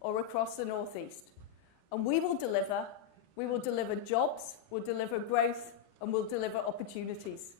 or across the North East. And we will deliver. We will deliver jobs, we'll deliver growth, and we'll deliver opportunities.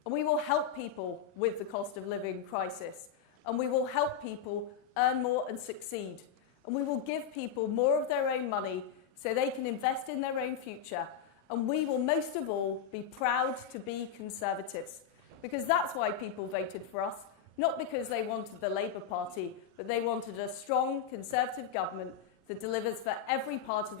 And we will help people with the cost of living crisis. And we will help people earn more and succeed. And we will give people more of their own money so they can invest in their own future. And we will most of all be proud to be Conservatives, because that's why people voted for us, not because they wanted the Labour Party, but they wanted a strong Conservative government that delivers for every part of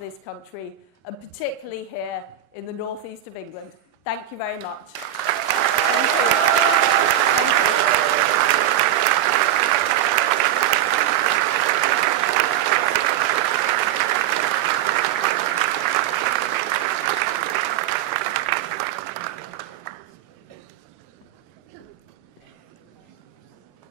this country, and particularly here in the northeast of England. Thank you very much. Thank you.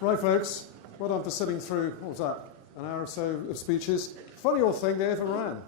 Right, folks, well done for sitting through, what was that, an hour or so of speeches. Funny old thing, they overran.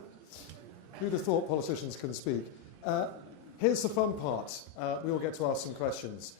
Who'd have thought politicians can speak? Here's the fun part. We all get to ask some questions.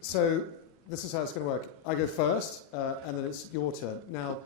So this is how it's going to work. I go first, and then it's your turn. Now,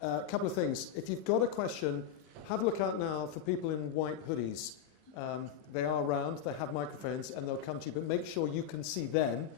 a couple of things. If you've got a question, have a look out now for people in white hoodies. They are around, they have microphones, and they'll come to you, but make sure you can see them,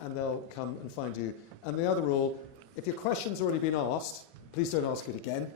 and they'll come and find you. And the other rule, if your question's already been asked, please don't ask it again.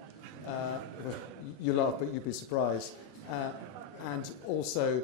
You laugh, but you'd be surprised. And also,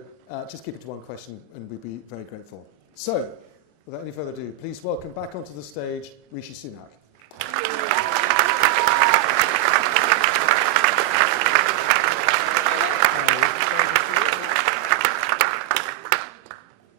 just keep it to one question, and we'd be very grateful. So, without any further ado, please welcome back onto the stage Rishi Sunak.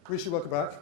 Rishi, welcome back.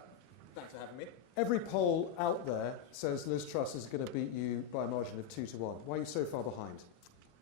Thanks for having me. Every poll out there says Liz Truss is going to beat you by a margin of 2-1. Why are you so far behind?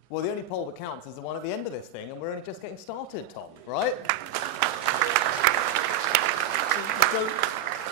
Well, the only poll that counts is the one at the end of this thing, and we're only just getting started, Tom, right?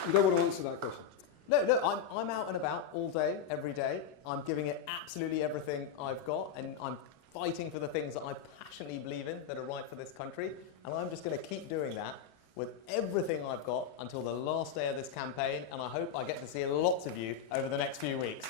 You don't want to answer that question? No, I'm out and about all day, every day. I'm giving it absolutely everything I've got, and I'm fighting for the things that I passionately believe in that are right for this country, and I'm just going to keep doing that with everything I've got until the last day of this campaign, and I hope I get to see lots of you over the next few weeks.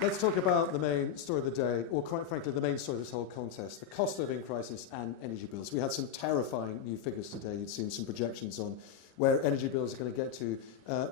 Let's talk about the main story of the day, or quite frankly, the main story of this whole contest, the cost of living crisis and energy bills. We had some terrifying new figures today. You'd seen some projections on where energy bills are going to get to,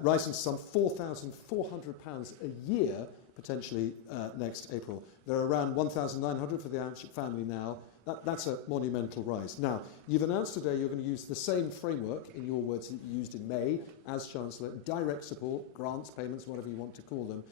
rising to some £4,400 a year, potentially next April. They're around £1,900 for the average family now. That's a monumental rise. Now, you've announced today you're going to use the same framework, in your words, that you used in May as Chancellor, direct support, grants, payments, whatever you want to call them,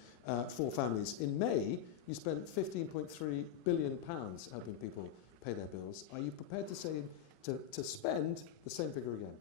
for families. In May, you spent £15.3 billion helping people pay their bills. Are you prepared to say to spend the same figure again?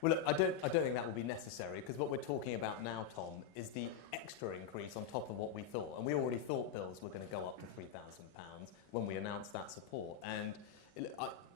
Well, look, I don't think that will be necessary, because what we're talking about now, Tom, is the extra increase on top of what we thought. And we already thought bills were going to go up to £3,000 when we announced that support. And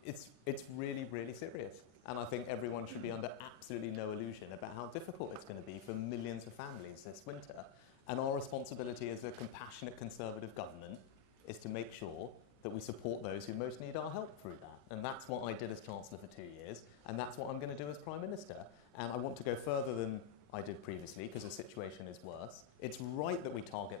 it's really, really serious. And I think everyone should be under absolutely no illusion about how difficult it's going to be for millions of families this winter. And our responsibility as a compassionate Conservative government is to make sure that we support those who most need our help through that. And that's what I did as Chancellor for 2 years, and that's what I'm going to do as Prime Minister. And I want to go further than I did previously, because the situation is worse. It's right that we target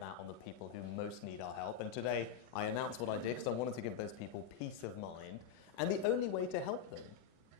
that on the people who most need our help. And today, I announced what I did because I wanted to give those people peace of mind. And the only way to help them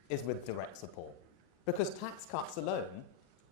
is with direct support. Because tax cuts alone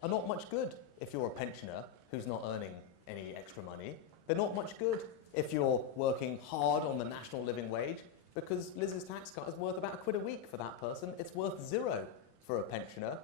are not much good if you're a pensioner who's not earning any extra money. They're not much good if you're working hard on the national living wage, because Liz's tax cut is worth about £1 a week for that person. It's worth £0 for a pensioner.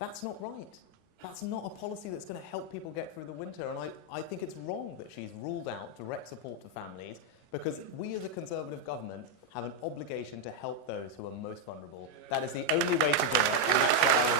That's not right. That's not a policy that's going to help people get through the winter. And I think it's wrong that she's ruled out direct support to families, because we as a Conservative government have an obligation to help those who are most vulnerable. That is the only way to do it. And that's what I will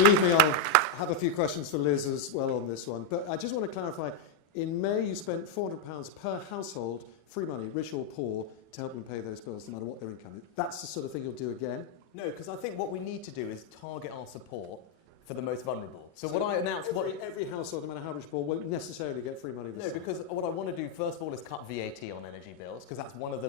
do. Believe me, I'll have a few questions for Liz as well on this one. But I just want to clarify, in May you spent £400 per household, free money, rich or poor, to help them pay those bills no matter what their income is. That's the sort of thing you'll do again? No, because I think what we need to do is target our support for the most vulnerable. So what I announced... Every household, no matter how rich or poor, won't necessarily get free money this No, time. because what I want to do, first of all, is cut VAT on energy bills, because that's one of the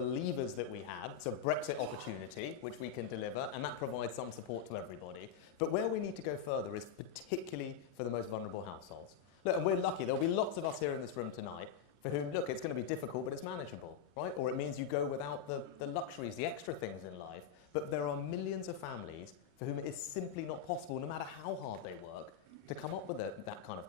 levers that we have. It's a Brexit opportunity, which we can deliver, and that provides some support to everybody. But where we need to go further is particularly for the most vulnerable households. Look, and we're lucky. There'll be lots of us here in this room tonight for whom, look, it's going to be difficult, but it's manageable, right? Or it means you go without the luxuries, the extra things in life. But there are millions of families for whom it is simply not possible, no matter how hard they work, to come up with that kind of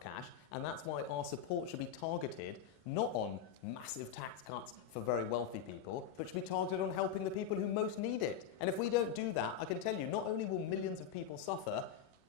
cash. And that's why our support should be targeted not on massive tax cuts for very wealthy people, but should be targeted on helping the people who most need it. And if we don't do that, I can tell you, not only will millions of people suffer,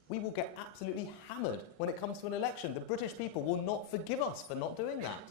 we will get absolutely hammered when it comes to an election. The British people will not forgive us for not doing that.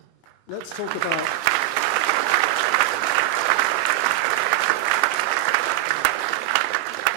Let's talk about...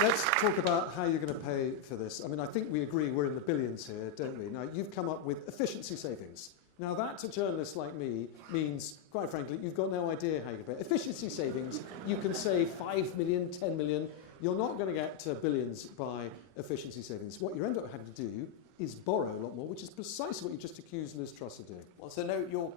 Let's talk about how you're going to pay for this. I mean, I think we agree we're in the billions here, don't we? Now, you've come up with efficiency savings. Now, that to journalists like me means, quite frankly, you've got no idea how you can pay. Efficiency savings, you can save 5 million, 10 million. You're not going to get to billions by efficiency savings. What you end up having to do is borrow a lot more, which is precisely what you just accused Liz Truss of doing. Well, so no, you're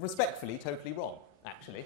respectfully totally wrong, actually.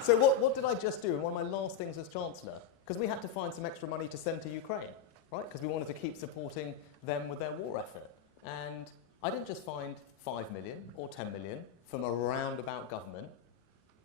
So what did I just do in one of my last things as Chancellor? Because we had to find some extra money to send to Ukraine, right? Because we wanted to keep supporting them with their war effort. And I didn't just find 5 million or 10 million from a roundabout government.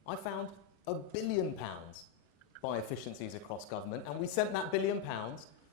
I found £1 billion by efficiencies across government, and we sent that £1 billion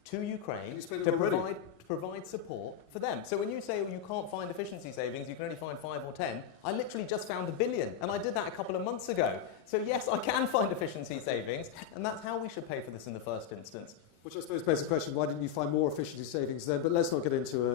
to Ukraine to provide support for them. So when you say, well, you can't find efficiency savings, you can only find 5 or 10, I literally just found £1 billion, and I did that a couple of months ago. So yes, I can find efficiency savings, and that's how we should pay for this in the first instance. Which I suppose begs the question, why didn't you find more efficiency savings then? But let's not get into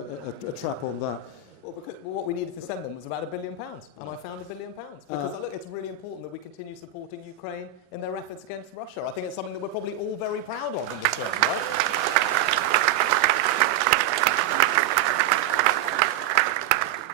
a trap on that. Well, because what we needed to send them was about £1 billion, and I found £1 billion. Because look, it's really important that we continue supporting Ukraine in their efforts against Russia. I think it's something that we're probably all very proud of in this room, right?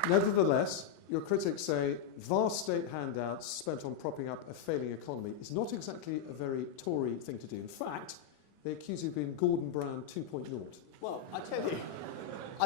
Nevertheless, your critics say vast state handouts spent on propping up a failing economy is not exactly a very Tory thing to do. In fact, they accuse you of being Gordon Brown 2.0. Well, I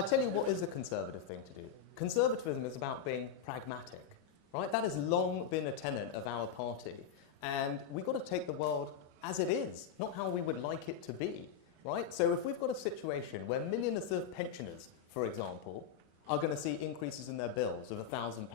tell you what is a Conservative thing to do. Conservatism is about being pragmatic, right? That has long been a tenet of our party. And we've got to take the world as it is, not how we would like it to be, right? So if we've got a situation where millions of pensioners, for example, are going to see increases in their bills of £1,000,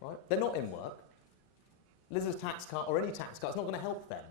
right? They're not in work. Liz's tax cut or any tax cut is not going to help them.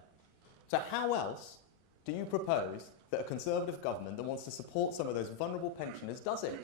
So how else do you propose that a Conservative government that wants to support some of those vulnerable pensioners does it?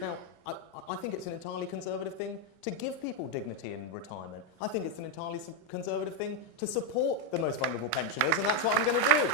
Now, I think it's an entirely Conservative thing to give people dignity in retirement. I think it's an entirely Conservative thing to support the most vulnerable pensioners, and that's what I'm going to do.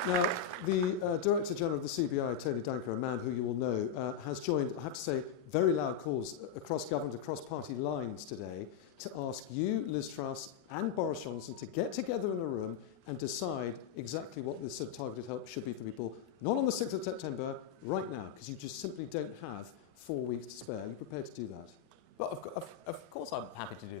Now, the Director General of the CBI, Tony Danker, a man who you will know, has joined, I have to say, very loud calls across government, across party lines today to ask you, Liz Truss, and Boris Johnson to get together in a room and decide exactly what this sort of targeted help should be for people, not on the 6th of September, right now, because you just simply don't have 4 weeks to spare. Are you prepared to do that? Well, of course I'm happy to do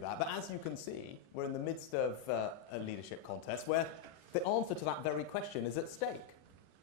that, but as you can see, we're in the midst of a leadership contest where the answer to that very question is at stake,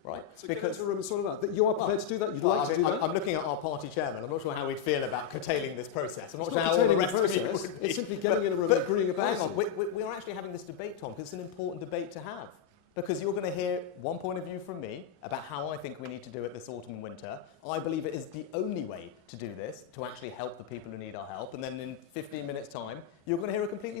right? So get into a room and sort it out. You are prepared to do that? You'd like to do that? I'm looking at our party chairman. I'm not sure how we'd feel about curtailing this process. I'm not It's sure not how all the curtailing rest the of you process. would be. It's simply getting in a room and agreeing about hang on, it. we are actually having this debate, Tom, because it's an important debate to have. Because you're going to hear one point of view from me about how I think we need to do it this autumn and winter. I believe it is the only way to do this, to actually help the people who need our help. And then in 15 minutes' time, you're going to hear a completely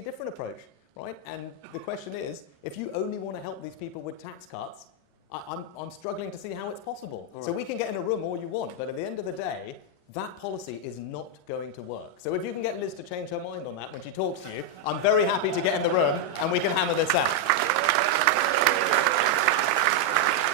different approach, right? And the question is, if you only want to help these people with tax cuts, I'm struggling to see how it's possible. Right. So we can get in a room all you want, but at the end of the day, that policy is not going to work. So if you can get Liz to change her mind on that when she talks to you, I'm very happy to get in the room and we can hammer this out.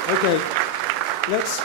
Okay, let's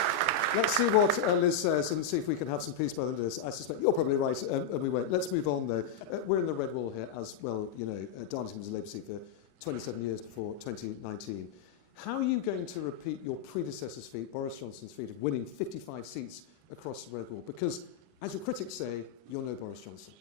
see what Liz says and see if we can have some peace by the end of this. I suspect you're probably right, and we won't. Let's move on, though. We're in the red wall here as well. You know, Darlington was a Labour seat for 27 years before 2019. How are you going to repeat your predecessor's feat, Boris Johnson's feat, of winning 55 seats across the red wall? Because, as your critics say, you're no Boris Johnson.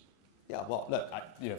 Yeah, well, look,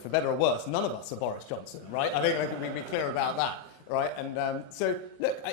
for better or worse, none of us are Boris Johnson, right? I think we can be clear about that, right? And so, look,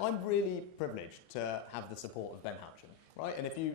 I'm really privileged to have the support of Ben Houchen, right? And if you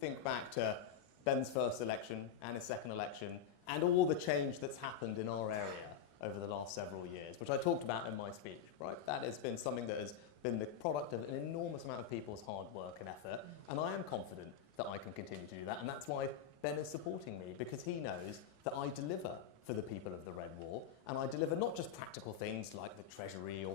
think back to Ben's first election and his second election and all the change that's happened in our area over the last several years, which I talked about in my speech, right? That has been something that has been the product of an enormous amount of people's hard work and effort, and I am confident that I can continue to do that, and that's why Ben is supporting me, because he knows that I deliver for the people of the Red Wall, and I deliver not just practical things like the Treasury or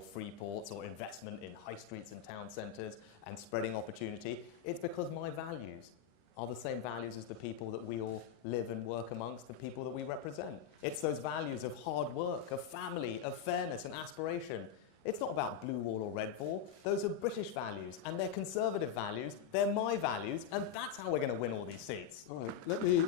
free ports or investment in high streets and town centres and spreading opportunity. It's because my values are the same values as the people that we all live and work amongst, the people that we represent. It's those values of hard work, of family, of fairness and aspiration. It's not about blue wall or red wall. Those are British values, and they're conservative values. They're my values, and that's how we're going to win all these seats. All right, let me.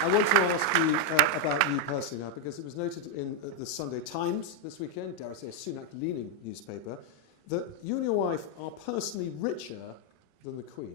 I want to ask you about you personally now, because it was noted in the Sunday Times this weekend, dare I say a Sunak-leaning newspaper, that you and your wife are personally richer than the Queen.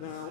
Now,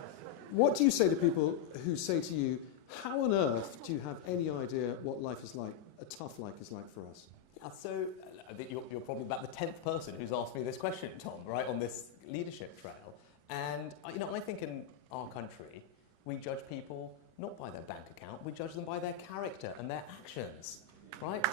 what do you say to people who say to you, how on earth do you have any idea what life is like, a tough life is like for us? So I think you're probably about the 10th person who's asked me this question, Tom, right, on this leadership trail. And I think in our country, we judge people not by their bank account, we judge them by their character and their actions, right?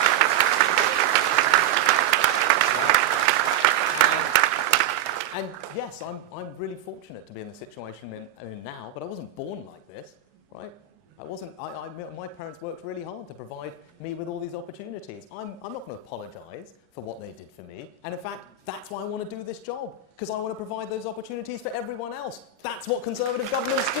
And yes, I'm really fortunate to be in the situation I'm in now, but I wasn't born like this, right? My parents worked really hard to provide me with all these opportunities. I'm not going to apologise for what they did for me. And in fact, that's why I want to do this job, because I want to provide those opportunities for everyone else. That's what Conservative governments do.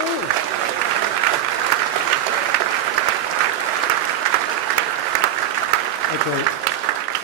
Okay.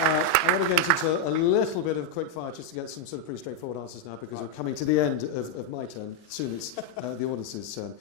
I want to get into a little bit of quick fire just to get some sort of pretty straightforward answers now, because we're coming to the end of my turn. Soon it's the audience's turn.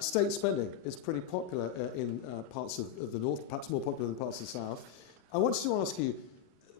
State spending is pretty popular in parts of the north, perhaps more popular than parts of the south. I wanted to ask you,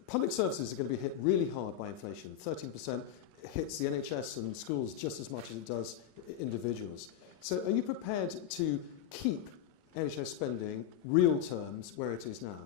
public services are going to be hit really hard by inflation. 13% hits the NHS and schools just as much as it does individuals. So are you prepared to keep NHS spending, real terms, where it is now?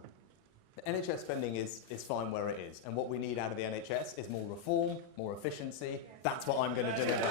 The NHS spending is fine where it is, and what we need out of the NHS is more reform, more efficiency. That's what I'm going to deliver.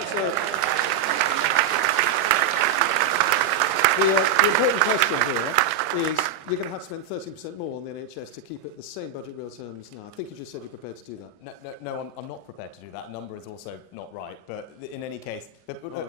The important question here is you're going to have to spend 13% more on the NHS to keep it the same budget real terms now. I think you just said you're prepared to do that. No, I'm not prepared to do that. Number is also not right. But in any case,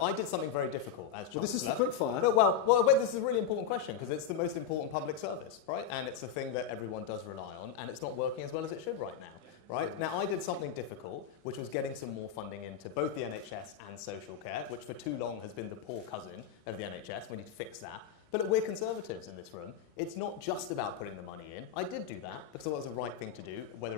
I did something very difficult as Chancellor. Well, this is the quick fire. Well, this is a really important question, because it's the most important public service, right? And it's the thing that everyone does rely on, and it's not working as well as it should right now. Right? Now, I did something difficult, which was getting some more funding into both the NHS and social care, which for too long has been the poor cousin of the NHS. We need to fix that. But we're Conservatives in this room. It's not just about putting the money in. I did do that because it was the right thing to do. Whether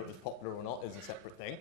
it was popular or not is a separate thing.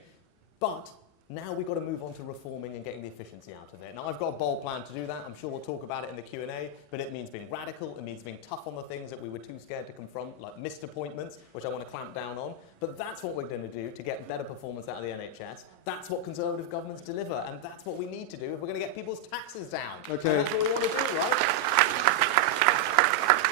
But Now we've got to move on to reforming and getting the efficiency out of it. Now, I've got a bold plan to do that. I'm sure we'll talk about it in the Q&A, but it means being radical. It means being tough on the things that we were too scared to confront, like missed appointments, which I want to clamp down on. But that's what we're going to do to get better performance out of the NHS. That's what Conservative governments deliver, and that's what we need to do if we're going to get people's taxes down. Okay. And that's what we want to do, right?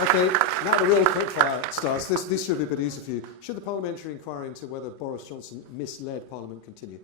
Okay, now the real quickfire starts. This should be a bit easier for you. Should the parliamentary inquiry into whether Boris Johnson misled Parliament continue?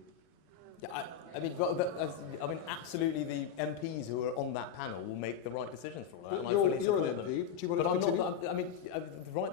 Yeah, I mean, absolutely. The MPs who are on that panel will make the right decisions for all that, and I fully support them. You're an MP. Do you want but to continue? I mean,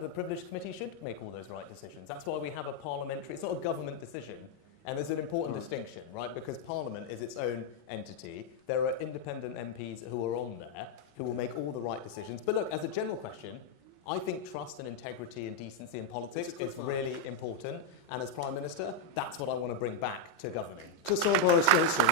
the privileged committee should make all those right decisions. That's why we have a parliamentary. It's not a government decision, and there's an important distinction, right? Because Parliament is its own entity. There are independent MPs who are on there who will make all the right decisions. But look, as a general question, I think trust and integrity and decency in politics is really important. And as Prime Minister, that's what I want to bring back to governing. Just on Boris Johnson.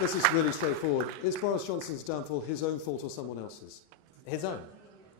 This is really straightforward. Is Boris Johnson's downfall his own fault or someone else's? His own.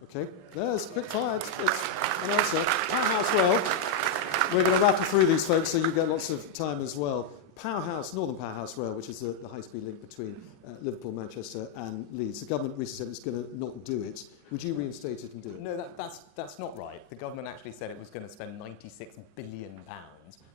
Okay. There's quick fire. It's an answer. Powerhouse well. We're going to rattle through these, folks, so you get lots of time as well. Powerhouse, Northern Powerhouse Rail, which is the high-speed link between Liverpool, Manchester and Leeds. The government recently said it's going to not do it. Would you reinstate it and do it? No, that's not right. The government actually said it was going to spend £96 billion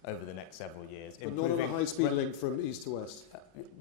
over the next several years. But not on a high-speed link from east to west?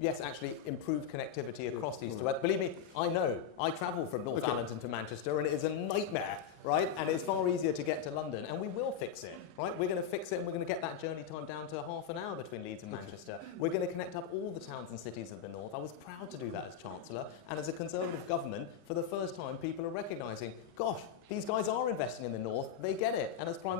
Yes, actually, improved connectivity across east to west. Believe me, I know. I travel from North Darlington to Manchester, and it is a nightmare, right? And it's far easier to get to London, and we will fix it, right? We're going to fix it, and we're going to get that journey time down to half an hour between Leeds and Manchester. We're going to connect up all the towns and cities of the north. I was proud to do that as Chancellor, and as a Conservative government, for the first time, people are recognising, gosh, these guys are investing in the north, they get it. And as Prime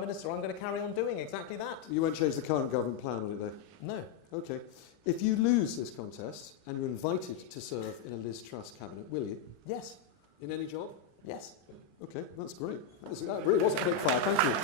Minister, I'm going to carry on doing exactly that. You won't change the current government plan, will you, though? No. Okay. If you lose this contest and you're invited to serve in a Liz Truss cabinet, will you? Yes. In any job? Yes. Okay, that's great. That really was a quick fire. Thank you.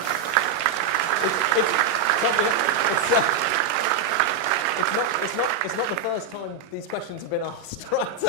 It's not the first time these questions have been asked, right?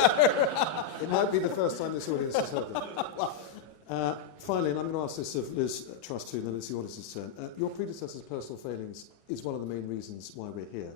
It might be the first time this audience has heard them. Finally, and I'm going to ask this of Liz Truss too, and then it's the audience's turn. Your predecessor's personal failings is one of the main reasons why we're here.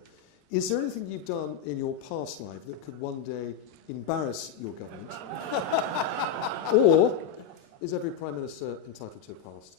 Is there anything you've done in your past life that could one day embarrass your government? Or is every Prime Minister entitled to a past?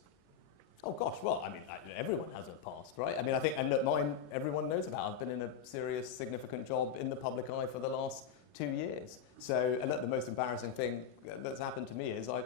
Oh gosh, well, I mean, everyone has a past, right? I mean, I think, and look, mine, everyone knows about. I've been in a serious, significant job in the public eye for the last 2 years. So, and look, the most embarrassing thing that's happened to me is I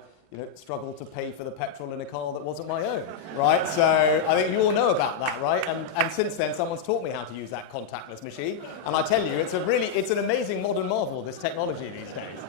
struggled to pay for the petrol in a car that wasn't my own, right? So I think you all know about that, right? And since then, someone's taught me how to use that contactless machine. And I tell you, it's an amazing modern marvel, this technology these days.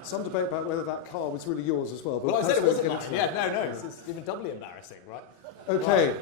Some debate about whether that car was really yours as well. But well, I said it wasn't mine. Yeah, no, it's even doubly embarrassing, right? Okay, right.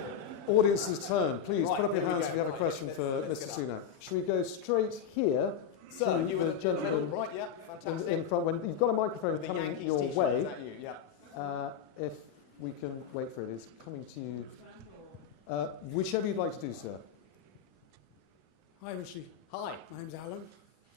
Audience's turn. Please right, put up your hands if you have a question for Mr. Sunak. Should we go straight here? Sir, you the gentleman right, yeah, fantastic. In front, when you've got a microphone coming your way. Is that you? Yeah. If we can wait for it, it's coming to you. Whichever you'd like to do, sir. Hi, Rishi. Hi. My name's Alan.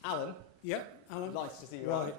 Alan? Yeah, Alan. Nice to see you. Right.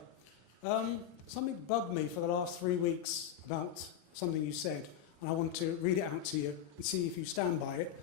Something bugged me for the last 3 weeks about something you said, and I want to read it out to you and see if you stand by it,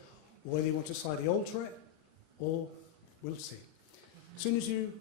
or whether you want to slightly alter it, or we'll see. As soon as you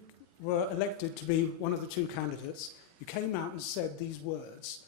were elected to be one of the two candidates, you came out and said these words: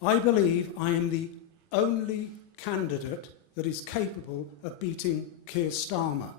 "I believe I am the only candidate that is capable of beating Keir Starmer."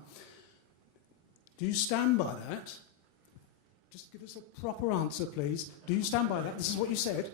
Do you stand by that? Just give us a proper answer, please. Do you stand by that? This is what you said.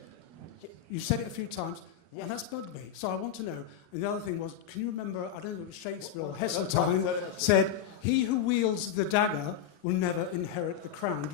You said it a few times, and that's bugged me. So I want to know. And the other thing was, can you remember, I don't know if it was Shakespeare or Heseltine, said, "He who wields the dagger will never inherit the crown."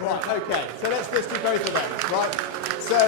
Right, okay. So let's do both of them, right? So,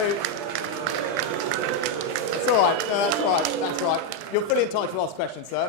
it's all right. That's right. You're fully entitled to ask questions, sir.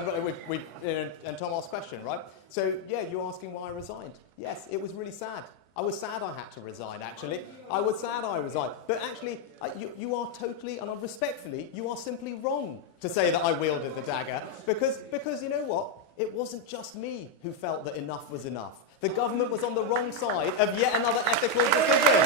And Tom asked a question, right? So, yeah, you're asking why I resigned. Yes, it was really sad. I was sad I had to resign, actually. I was sad I resigned. But actually, you are totally, and respectfully, you are simply wrong to say that I wielded the dagger. Because you know what? It wasn't just me who felt that enough was enough. The government was on the wrong side of yet another ethical decision.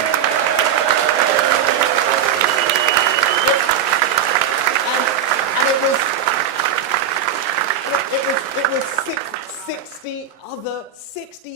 It was 60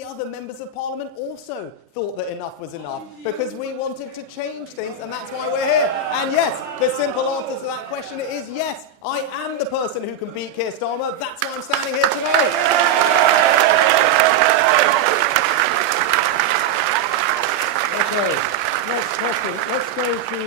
other members of Parliament also thought that enough was enough because we wanted to change things, and that's why we're here. And yes, the simple answer to that question is yes, I am the person who can beat Keir Starmer. That's why I'm standing here today. Okay, next question. Let's go to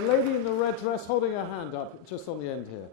the lady in the red dress holding her hand up just on the end here.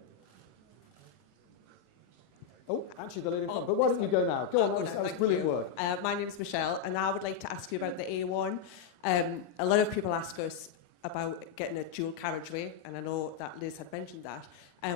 Oh, actually, the lady in front. But why don't you go now? Go on, that was brilliant work. My name is Michelle, and I would like to ask you about the A1. A lot of people ask us about getting a dual carriageway, and I know that Liz had mentioned that.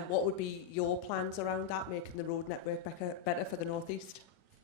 What would be your plans around that, making the road network better for the North East?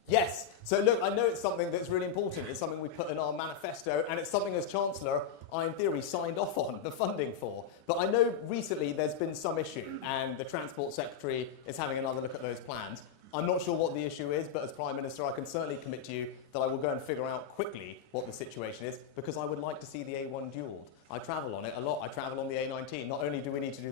Yes. So look, I know it's something that's really important. It's something we put in our manifesto, and it's something as Chancellor I, in theory, signed off on the funding for. But I know recently there's been some issue, and the Transport Secretary is having another look at those plans. I'm not sure what the issue is, but as Prime Minister, I can certainly commit to you that I will go and figure out quickly what the situation is, because I would like to see the A1 dualled. I travel on it a lot. I travel on the A19. Not only do we need to do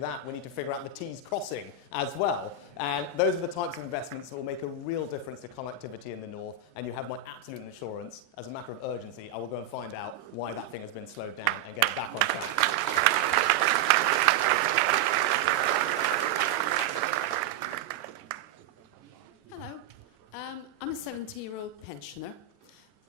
that, we need to figure out the Tees crossing as well. And those are the types of investments that will make a real difference to connectivity in the north. And you have my absolute assurance, as a matter of urgency, I will go and find out why that thing has been slowed down and get it back on track. I'm a 70-year-old pensioner,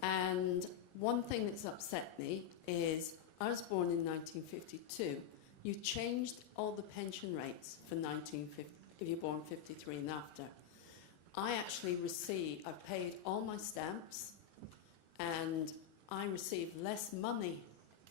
and one thing that's upset me is I was born in 1952. You changed all the pension rates for 1950 if you're born 53 and after. I actually I've paid all my stamps, and I receive less money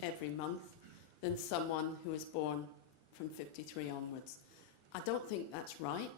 every month than someone who was born from 53 onwards. I don't think that's right.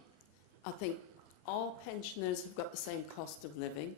I think all pensioners have got the same cost of living,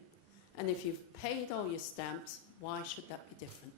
and if you've paid all your stamps, why should that be different?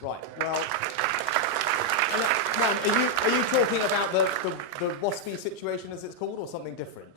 Right, well, ma'am, are you talking about the WASPy situation, as it's called, or something different?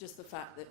Just the fact that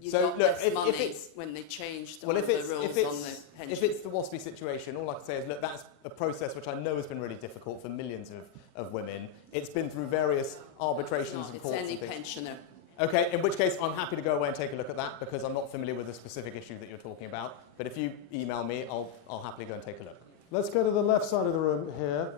you So, got look, less money when they changed all the rules on the pension. If it's the WASPy situation, all I can say is, look, that's a process which I know has been really difficult for millions of women. It's been through various arbitrations and courts. It's any and pensioner. Okay, in which case I'm happy to go away and take a look at that, because I'm not familiar with the specific issue that you're talking about. But if you email me, I'll happily go and take a look. Let's go to the left side of the room here.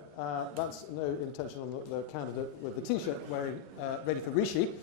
That's no intention on the candidate with the T-shirt wearing Ready for Rishi.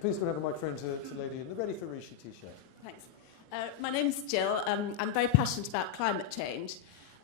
Please go and have a microphone to the lady in the Ready for Rishi T-shirt. Thanks. My name's Jill. I'm very passionate about climate change,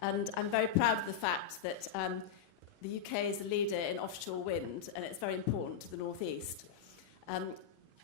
and I'm very proud of the fact that the UK is a leader in offshore wind, and it's very important to the North East.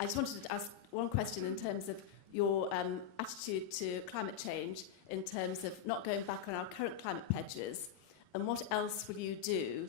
I just wanted to ask one question in terms of your attitude to climate change, in terms of not going back on our current climate pledges, and what else will you do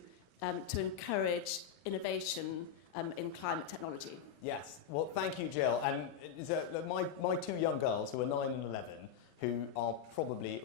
to encourage innovation in climate technology? Yes, well, thank you, Jill. And my two young girls, who are 9 and 11, who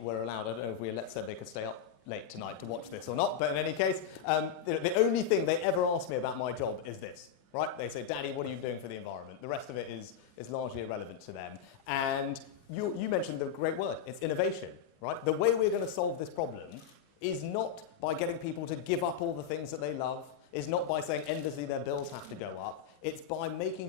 were allowed, I don't know if said they could stay up late tonight to watch this or not, but in any case, the only thing they ever ask me about my job is this. Right? They say, Daddy, what are you doing for the environment? The rest of it is largely irrelevant to them. And you mentioned the great word, it's innovation. Right? The way we're going to solve this problem is not by getting people to give up all the things that they love, is not by saying endlessly their bills have to go up. It's by making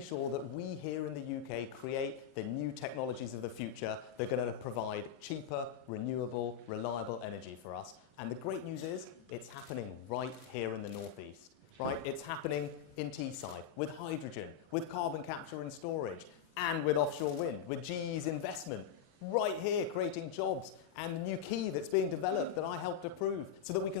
sure that we here in the UK create the new technologies of the future that are going to provide cheaper, renewable, reliable energy for us. And the great news is, it's happening right here in the North East. Right? It's happening in Teesside, with hydrogen, with carbon capture and storage, and with offshore wind, with GE's investment, right here creating jobs, and the new key that's being developed that I helped approve, so that we can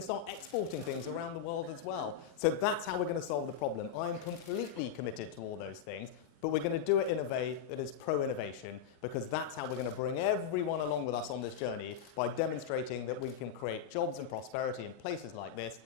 start exporting things around the world as well. So that's how we're going to solve the problem. I am completely committed to all those things, but we're going to do it in a way that is pro-innovation, because that's how we're going to bring everyone along with us on this journey, by demonstrating that we can create jobs and prosperity in places like this,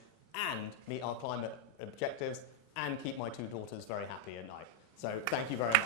and meet our climate objectives, and keep my two daughters very happy at night. So thank you very much.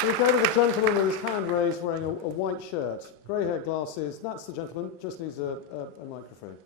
So we go to the gentleman with his hand raised wearing a white shirt, grey-haired glasses. That's the gentleman, just needs a microphone.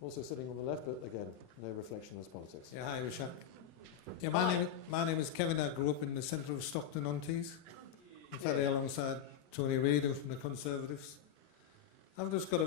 Also sitting on the left, but again, no reflection as politics. Yeah, hi, Risha. Yeah, my name is Kevin. I grew up in the centre of Stockton-on-Tees, very alongside Tory Radio from the Conservatives. I've just got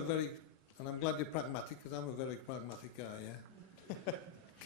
and I'm glad you're pragmatic, because I'm a very pragmatic guy, yeah?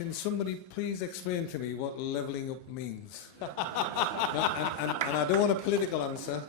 Can somebody please explain to me what levelling up means? And I don't want a political answer.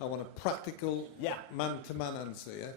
I want a practical, man-to-man answer.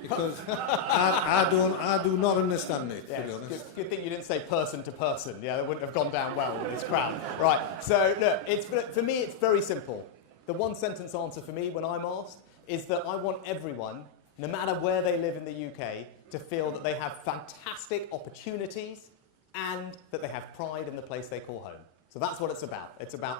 Because I do not understand it. To be honest. Good thing you didn't say person to person. Yeah, that wouldn't have gone down well with this crowd. Right. So look, for me, it's very simple. The one-sentence answer for me when I'm asked is that I want everyone, no matter where they live in the UK, to feel that they have fantastic opportunities and that they have pride in the place they call home. So that's what it's about. It's about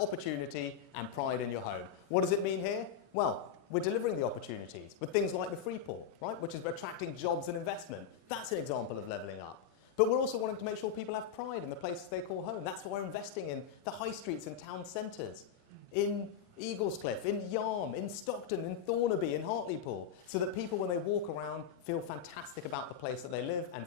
opportunity and pride in your home. What does it mean here? Well, we're delivering the opportunities with things like the free pool, right, which is attracting jobs and investment. That's an example of levelling up. But we're also wanting to make sure people have pride in the places they call home. That's why we're investing in the high streets and town centres, in Eaglescliffe, in Yarm, in Stockton, in Thornaby, in Hartlepool, so that people, when they walk around, feel fantastic about the place that they live and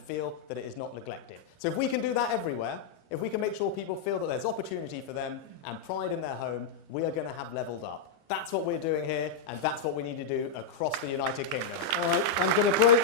feel that it is not neglected. So if we can do that everywhere, if we can make sure people feel that there's opportunity for them and pride in their home, we are going to have levelled up. That's what we're doing here, and that's what we need to do across the United Kingdom. All right, I'm going to break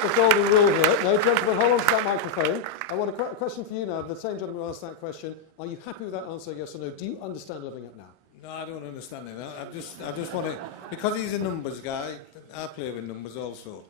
the golden rule here. No, gentlemen, hold on to that microphone. I want a question for you now. The same gentleman who asked that question. Are you happy with that answer, yes or no? Do you understand levelling up now? No, I don't understand it. I just want to, because he's a numbers guy, I play with numbers also.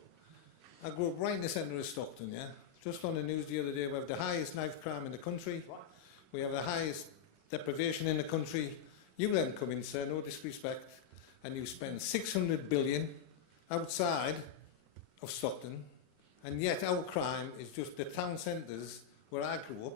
I grew up right in the centre of Stockton, yeah? Just on the news the other day, we have the highest knife crime in the country. Right. We have the highest deprivation in the country. You then come in, sir, no disrespect, and you spend 600 billion outside of Stockton, and yet our crime is just the town centres where I grew up.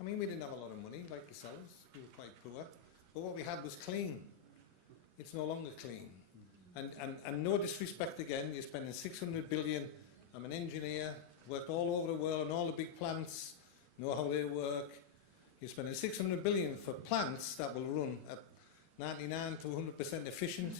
I mean, we didn't have a lot of money, like yourselves. We were quite poor. But what we had was clean. It's no longer clean. And no disrespect again, you're spending 600 billion. I'm an engineer, worked all over the world on all the big plants, know how they work. You're spending 600 billion for plants that will run at 99 to 100% efficient.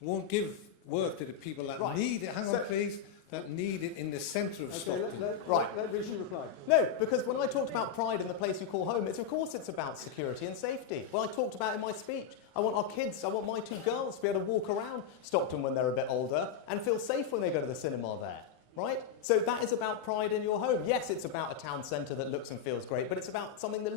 Won't give work to the people that need it. Hang on, please. That need it in the centre of Stockton. Let Rishi reply. No, because when I talked about pride in the place you call home, of course it's about security and safety. Well, I talked about in my speech, I want our kids, I want my two girls to be able to walk around Stockton when they're a bit older and feel safe when they go to the cinema there. Right? So that is about pride in your home. Yes, it's about a town centre that looks and feels great, but it's about something that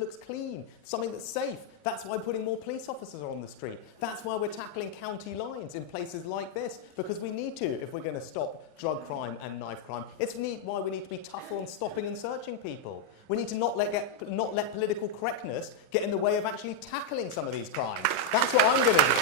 looks clean, something that's safe. That's why we're putting more police officers on the street. That's why we're tackling county lines in places like this, because we need to if we're going to stop drug crime and knife crime. It's why we need to be tougher on stopping and searching people. We need to not let political correctness get in the way of actually tackling some of these crimes. That's what I'm going to do.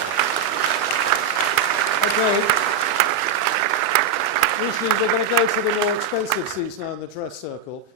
Okay. Rishi, we're going to go to the more expensive seats now in the dress circle.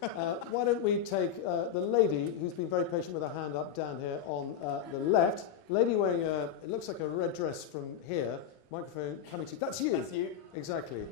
Why don't we take the lady who's been very patient with her hand up down here on the left. Lady wearing it looks like a red dress from here. Microphone coming to you. That's you. That's you. Exactly.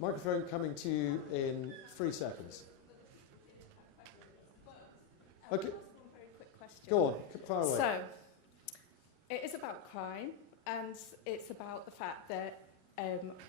Microphone coming to you in 3 seconds. Okay. Go on, far away. So, it is about crime, and it's about the fact that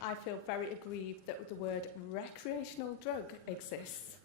I feel very aggrieved that the word recreational drug exists.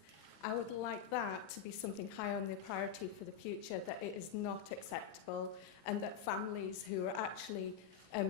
I would like that to be something high on the priority for the future, that it is not acceptable, and that families who are actually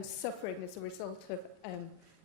suffering as a result of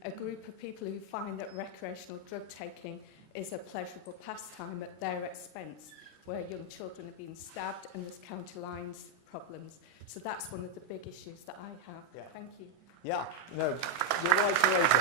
a group of people who find that recreational drug taking is a pleasurable pastime at their expense, where young children are being stabbed and there's county lines problems. So that's one of the big issues that I have. Yeah. Thank you. Yeah, no, you're right to raise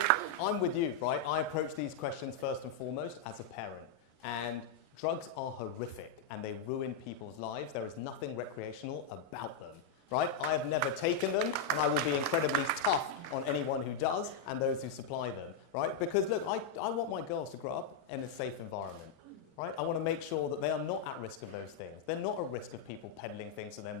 it. I'm with you, right? I approach these questions first and foremost as a parent. And drugs are horrific and they ruin people's lives. There is nothing recreational about them, right? I have never taken them, and I will be incredibly tough on anyone who does and those who supply them, right? Because look, I want my girls to grow up in a safe environment. Right? I want to make sure that they are not at risk of those things. They're not at risk of people peddling things to them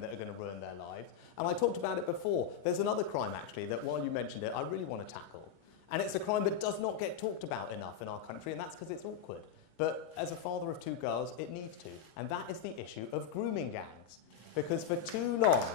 that are going to ruin their lives. And I talked about it before. There's another crime, actually, that while you mentioned it, I really want to tackle. And it's a crime that does not get talked about enough in our country, and that's because it's awkward. But as a father of 2 girls, it needs to. And that is the issue of grooming gangs. Because for too long,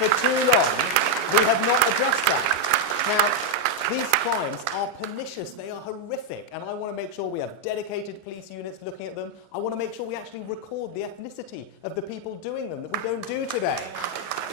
we have not addressed that. Now, these crimes are pernicious, they are horrific, and I want to make sure we have dedicated police units looking at them. I want to make sure we actually record the ethnicity of the people doing them that we don't do today.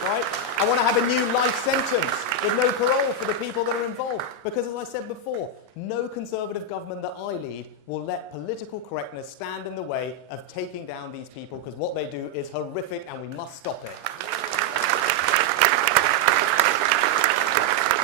right? I want to have a new life sentence with no parole for the people that are involved. Because as I said before, no Conservative government that I lead will let political correctness stand in the way of taking down these people, because what they do is horrific and we must stop it.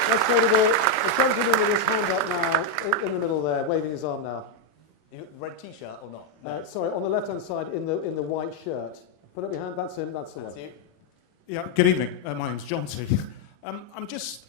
Let's go to the gentleman with his hand up now, in the middle there, waving his arm now. Red T-shirt or not? No. Sorry, on the left-hand side in the white shirt. Put up your hand, that's him, that's the one. You. Yeah, good evening. My name's John T. I'm just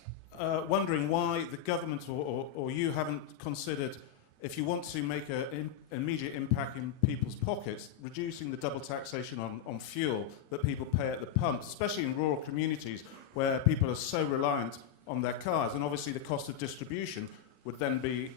wondering why the government or you haven't considered, if you want to make an immediate impact in people's pockets, reducing the double taxation on fuel that people pay at the pumps, especially in rural communities where people are so reliant on their cars, and obviously the cost of distribution would then be,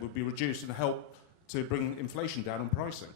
would be reduced and help to bring inflation down on pricing.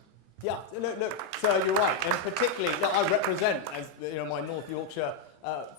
Yeah, look, sir, you're right, and particularly, look, I represent, as my North Yorkshire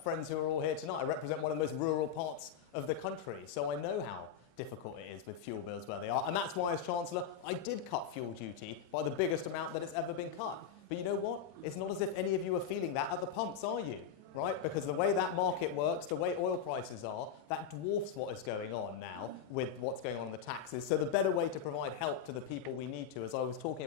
friends who are all here tonight, I represent one of the most rural parts of the country, so I know how difficult it is with fuel bills where they are, and that's why, as Chancellor, I did cut fuel duty by the biggest amount that it's ever been cut. But you know what? It's not as if any of you are feeling that at the pumps, are you? Right? Because the way that market works, the way oil prices are, that dwarfs what is going on now with what's going on in the taxes. So the better way to provide help to the people we need to, as I was talking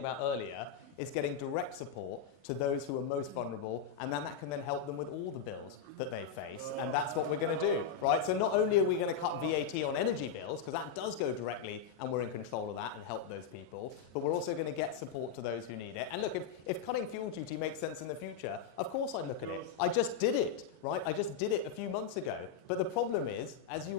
about earlier, is getting direct support to those who are most vulnerable, and then that can then help them with all the bills that they face, and that's what we're going to do, right? So not only are we going to cut VAT on energy bills, because that does go directly, and we're in control of that and help those people, but we're also going to get support to those who need it. And look, if cutting fuel duty makes sense in the future, of course I'd look at it. I just did it, right? I just did it a few months ago. But the problem is, as you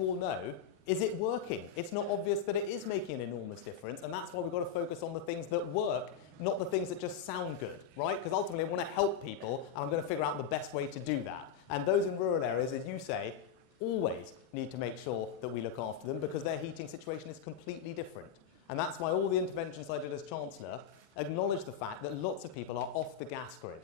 all know, is it working? It's not obvious that it is making an enormous difference, and that's why we've got to focus on the things that work, not the things that just sound good, right? Because ultimately I want to help people, and I'm going to figure out the best way to do that. And those in rural areas, as you say, always need to make sure that we look after them, because their heating situation is completely different. And that's why all the interventions I did as Chancellor acknowledge the fact that lots of people are off the gas grid,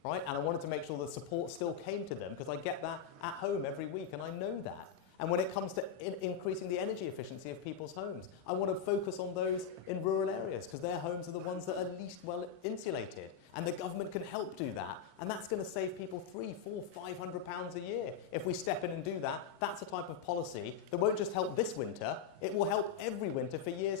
right? And I wanted to make sure that support still came to them, because I get that at home every week, and I know that. And when it comes to increasing the energy efficiency of people's homes, I want to focus on those in rural areas, because their homes are the ones that are least well insulated. And the government can help do that. And that's going to save people £300, £400, £500 a year. If we step in and do that, that's a type of policy that won't just help this winter, it will help every winter for years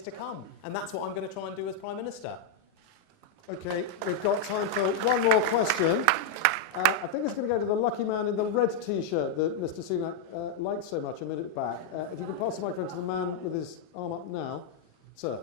to come. And that's what I'm going to try and do as Prime Minister. OK, we've got time for one more question. I think it's going to go to the lucky man in the red T-shirt that Mr Sunak liked so much a minute back. If you can pass the microphone to the man with his arm up now. Sir.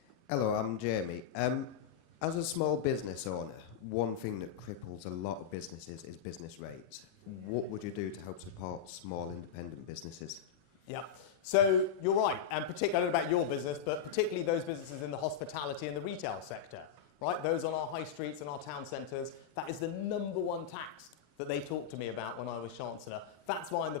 Hello, I'm Jamie. As a small business owner, one thing that cripples a lot of businesses is business rates. What would you do to help support small independent businesses? Yeah. So you're right, and particularly, I don't know about your business, but particularly those businesses in the hospitality and the retail sector. Right, those on our high streets and our town centres, that is the #1 tax that they talked to me about when I was Chancellor. That's why in the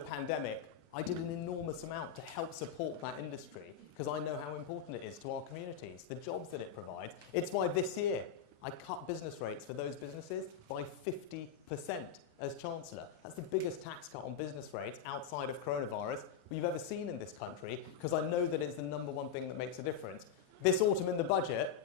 pandemic, I did an enormous amount to help support that industry, because I know how important it is to our communities, the jobs that it provides. It's why this year, I cut business rates for those businesses by 50% as Chancellor. That's the biggest tax cut on business rates outside of coronavirus we've ever seen in this country, because I know that it's the #1 thing that makes a difference. This autumn in the budget,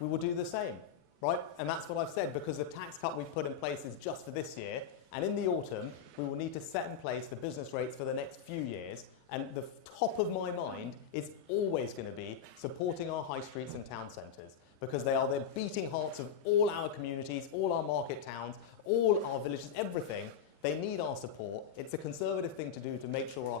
we will do the same, right? And that's what I've said, because the tax cut we've put in place is just for this year, and in the autumn, we will need to set in place the business rates for the next few years, and the top of my mind is always going to be supporting our high streets and town centres, because they are the beating hearts of all our communities, all our market towns, all our villages, everything. They need our support. It's a Conservative thing to do to make sure our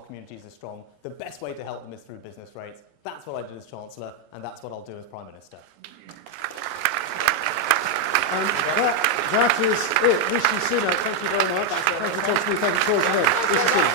communities are strong. The best way to help them is through business rates. That's what I did as Chancellor, and that's what I'll do as Prime Minister. And that is it. Rishi Sunak, thank you very much. Thank you, Tom Smith. Thank you, Tory. Rishi Sunak.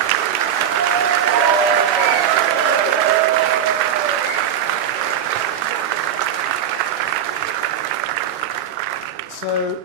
So,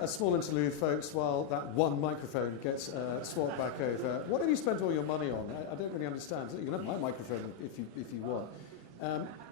a small interlude, folks, while that one microphone gets swapped back over. What have you spent all your money on? I don't really understand. You can have my microphone if you want.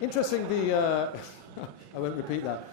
Interesting, I won't repeat that.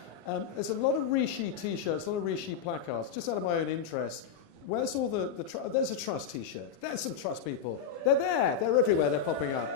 There's a lot of Rishi T-shirts, a lot of Rishi placards. Just out of my own interest, where's all there's a Truss T-shirt. There's some Truss people. They're there. They're everywhere. They're popping up.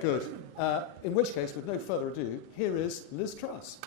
Good. In which case, with no further ado, here is Liz Truss.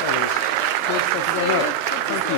There it is. Good. Thank you very much. Thank you.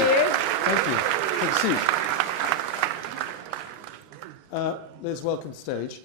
Thank you. Good to see you. Liz, welcome to stage.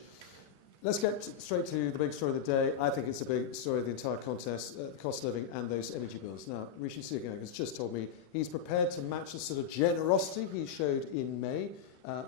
Let's get straight to the big story of the day. I think it's a big story of the entire contest, the cost of living and those energy bills. Now, Rishi Sunak has just told me he's prepared to match the sort of generosity he showed in May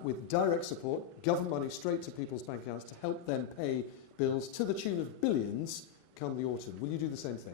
with direct support, government money straight to people's bank accounts to help them pay bills to the tune of billions come the autumn. Will you do the same thing?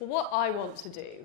Well, what I want to do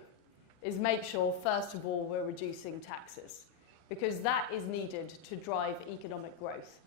is make sure, first of all, we're reducing taxes, because that is needed to drive economic growth.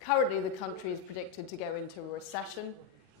Currently, the country is predicted to go into a recession.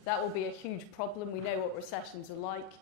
That will be a huge problem. We know what recessions are like.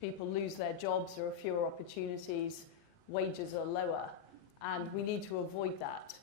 People lose their jobs, there are fewer opportunities, wages are lower, and we need to avoid that.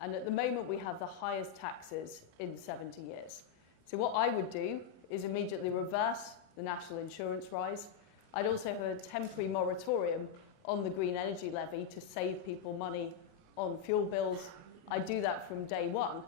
And at the moment, we have the highest taxes in 70 years. So what I would do is immediately reverse the national insurance rise. I'd also have a temporary moratorium on the green energy levy to save people money on fuel bills. I'd do that from day one.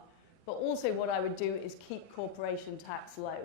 But also what I would do is keep corporation tax low,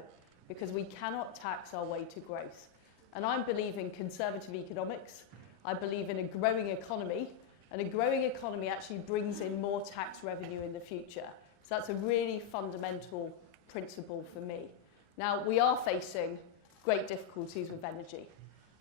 because we cannot tax our way to growth. And I believe in conservative economics. I believe in a growing economy, and a growing economy actually brings in more tax revenue in the future. So that's a really fundamental principle for me. Now, we are facing great difficulties with energy,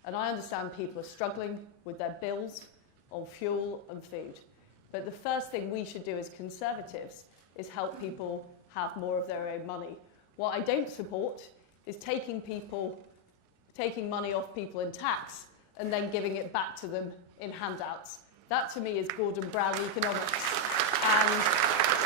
and I understand people are struggling with their bills on fuel and food. But the first thing we should do as Conservatives is help people have more of their own money. What I don't support is taking money off people in tax and then giving it back to them in handouts. That to me is Gordon Brown economics. And,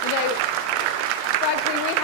you know, frankly, we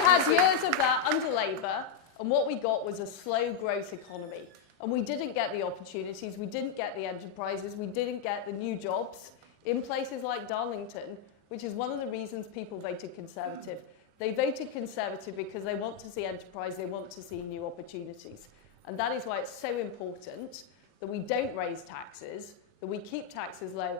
had years of that under Labour, and what we got was a slow growth economy. And we didn't get the opportunities, we didn't get the enterprises, we didn't get the new jobs in places like Darlington, which is one of the reasons people voted Conservative. They voted Conservative because they want to see enterprise, they want to see new opportunities. And that is why it's so important that we don't raise taxes, that we keep taxes low,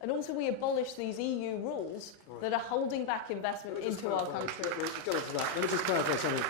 and also we abolish these EU rules that are holding back investment into our country. We'll go on to that. Let me just clarify something.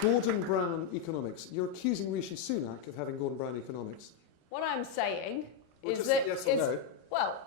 Gordon Brown economics. You're accusing Rishi Sunak of having Gordon Brown economics. What I'm saying Well, is that... yes or no? Well,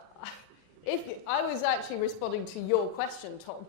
I was actually responding to your question, Tom,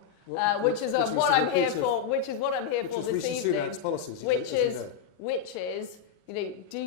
which is was what a I'm here repeat of- for. Which is what I'm here for this Rishi evening. Sunak's policies, which as you is, you know, do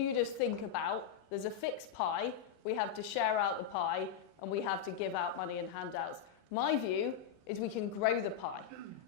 you just think about there's a fixed pie, we have to share out the pie, and we have to give out money in handouts. My view is we can grow the pie.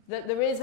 That there is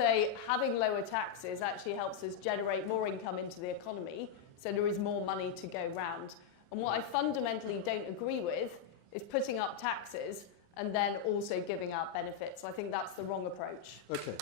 having lower taxes actually helps us generate more income into the economy, so there is more money to go round. And what I fundamentally don't agree with is putting up taxes and then also giving out benefits. I think that's the wrong approach. Okay.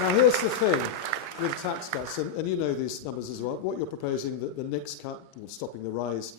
Now here's the thing with tax cuts, and you know these numbers as well. What you're proposing, that the next cut, or stopping the rise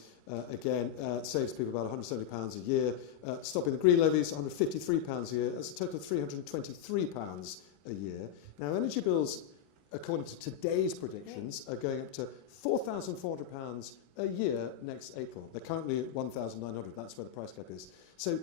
again, saves people about £170 a year. Stopping the green levies, £153 a year. That's a total of £323 a year. Now energy bills, according to today's predictions, are going up to £4,400 a year next April. They're currently at £1,900. That's where the price cap is. So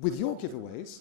with your giveaways,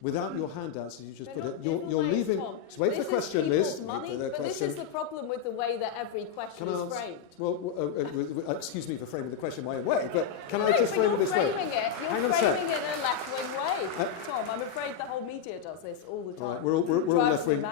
without your handouts, as you just put it, you're leaving... Tom. So wait for the question, Liz. Money, but this is the problem with the way that every question is framed. Well, excuse me for framing the question my own way, but can I just frame it this way? You're framing it in a left-wing way, Tom. I'm afraid the whole media does this all the time. Right, we're all left-wing.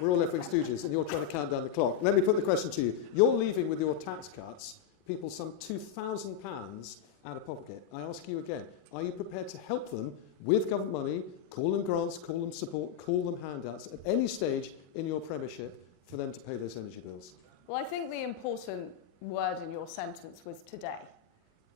We're all left-wing stooges, and you're trying to count down the clock. Let me put the question to you. You're leaving with your tax cuts people some £2,000 out of pocket. I ask you again, are you prepared to help them with government money, call them grants, call them support, call them handouts, at any stage in your premiership for them to pay those energy bills? Well, I think the important word in your sentence was today.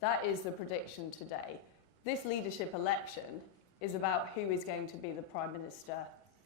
That is the prediction today. This leadership election is about who is going to be the Prime Minister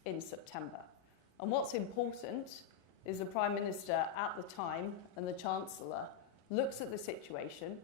in September. And what's important is the Prime Minister at the time and the Chancellor looks at the situation.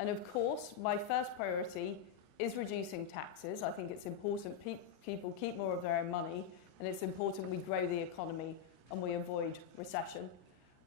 And of course, my first priority is reducing taxes. I think it's important people keep more of their own money, and it's important we grow the economy and we avoid recession.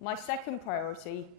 My second priority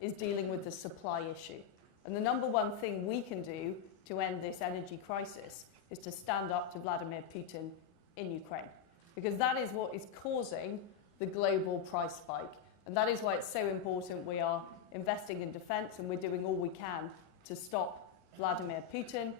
is dealing with the supply issue. And the number one thing we can do to end this energy crisis is to stand up to Vladimir Putin in Ukraine, because that is what is causing the global price spike. And that is why it's so important we are investing in defence and we're doing all we can to stop Vladimir Putin.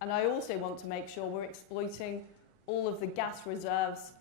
And I also want to make sure we're exploiting all of the gas reserves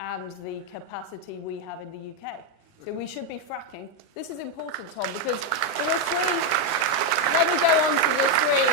and the capacity we have in the UK. So we should be fracking. This is important, Tom, because there are three... Let me go on to the three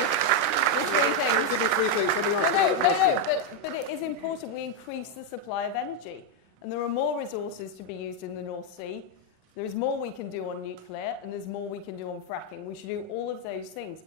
things. Give me three things. Let me ask you. But it is important we increase the supply of energy. And there are more resources to be used in the North Sea. There is more we can do on nuclear, and there's more we can do on fracking. We should do all of those things.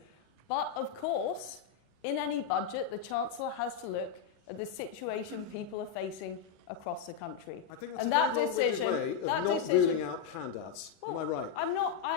But, of course, in any budget, the Chancellor has to look at the situation people are facing across the country. I think that's and a that very decision, long-winded way of that not decision, ruling out handouts. Am I right? I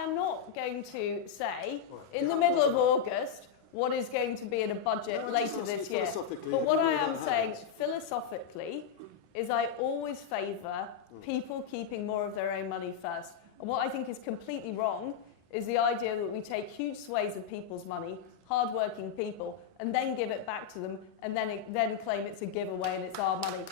am not going to say in the middle of August what is going to be in a budget later this year. But what I am saying philosophically is I always favour people keeping more of their own money first. And what I think is completely wrong is the idea that we take huge swathes of people's money, hard-working people, and then give it back to them, and then claim it's a giveaway and it's our money.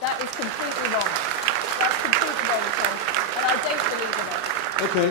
That is completely wrong. That's completely wrong, Tom, and I don't believe in it. Okay.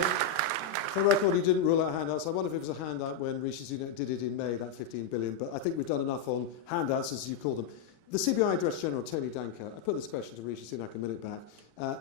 For the record, you didn't rule out handouts. I wonder if it was a handout when Rishi Sunak did it in May, that 15 billion, but I think we've done enough on handouts, as you call them. The CBI Director General, Tony Danker, I put this question to Rishi Sunak a minute back.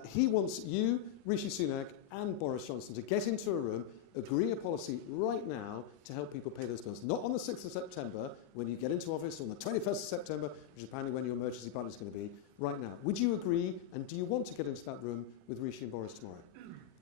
He wants you, Rishi Sunak, and Boris Johnson to get into a room, agree a policy right now to help people pay those bills. Not on the 6th of September, when you get into office, or on the 21st of September, which is apparently when your emergency budget is going to be, right now. Would you agree, and do you want to get into that room with Rishi and Boris tomorrow?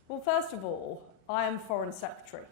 Well, first of all, I am Foreign Secretary,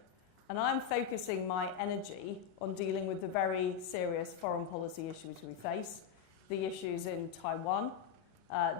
and I'm focusing my energy on dealing with the very serious foreign policy issues we face, the issues in Taiwan,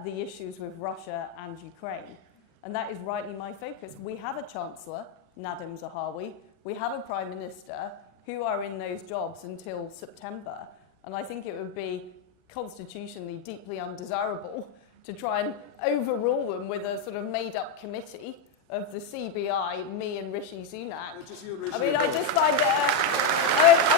the issues with Russia and Ukraine. And that is rightly my focus. We have a Chancellor, Nadhim Zahawi. We have a Prime Minister who are in those jobs until September. And I think it would be constitutionally deeply undesirable to try and overrule them with a sort of made-up committee of the CBI, me and Rishi Sunak. Just you and Rishi. I mean, I just find it, I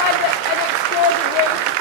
find it an extraordinary...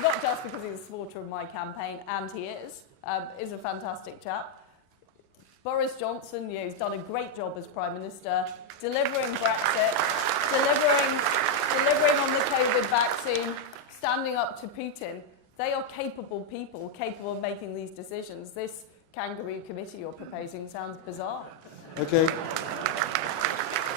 Not just because he's a supporter of my campaign, and he is a fantastic chap. Boris Johnson, he's done a great job as Prime Minister, delivering Brexit, delivering on the COVID vaccine, standing up to Putin. They are capable people, capable of making these decisions. This kangaroo committee you're proposing sounds bizarre. Okay.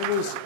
It was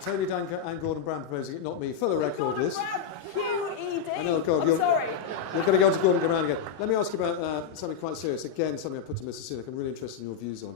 Tony Danker and Gordon Brown proposing it, not me. For the record, this. QED. I know, God, I'm sorry. You're going to go to Gordon Brown again. Let me ask you about something quite serious. Again, something I put to Mr. Sunak. I'm really interested in your views on.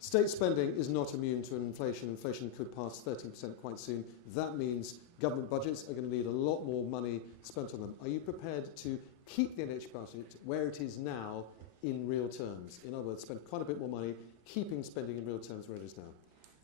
State spending is not immune to inflation. Inflation could pass 13% quite soon. That means government budgets are going to need a lot more money spent on them. Are you prepared to keep the NHS budget where it is now in real terms? In other words, spend quite a bit more money, keeping spending in real terms where it is now?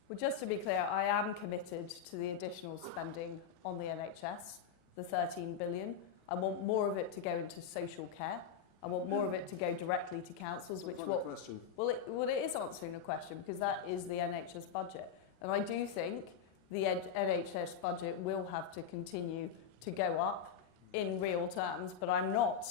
Well, just to be clear, I am committed to the additional spending on the NHS, the 13 billion. I want more of it to go into social care. I want more of it to go directly to councils, which what? Question. Well, it is answering a question because that is the NHS budget, and I do think the NHS budget will have to continue to go up in real terms. But I'm not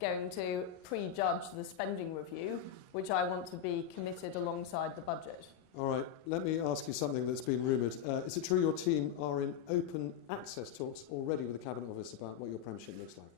going to prejudge the spending review, which I want to be committed alongside the budget. All right, let me ask you something that's been rumoured. Is it true your team are in open access talks already with the Cabinet Office about what your premiership looks like?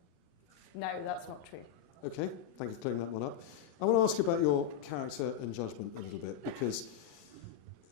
No, that's not true. Okay, thank you for clearing that one up. I want to ask you about your character and judgment a little bit, because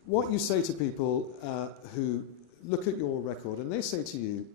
what you say to people who look at your record and they say to you,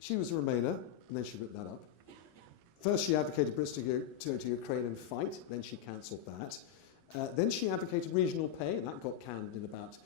she was a Remainer, and then she ripped that up. First she advocated Brits to go to Ukraine and fight, then she cancelled that. Then she advocated regional pay, and that got canned in about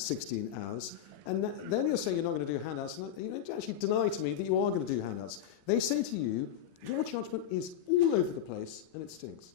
16 hours. And then you're saying you're not going to do handouts, and you actually deny to me that you are going to do handouts. They say to you, your judgment is all over the place, and it stinks.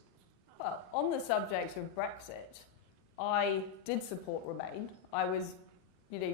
Well, on the subject of Brexit, I did support Remain. I was,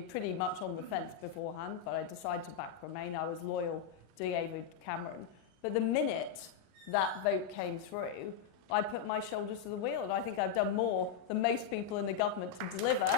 pretty much on the fence beforehand, but I decided to back Remain. I was loyal to David Cameron. But the minute that vote came through, I put my shoulders to the wheel, and I think I've done more than most people in the government to deliver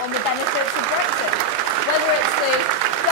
on the benefits of Brexit. Whether it's the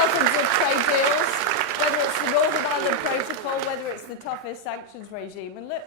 dozens of trade deals, whether it's the Northern Ireland Protocol, whether it's the toughest sanctions regime. And look,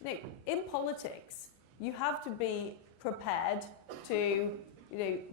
Nick, in politics, you have to be prepared to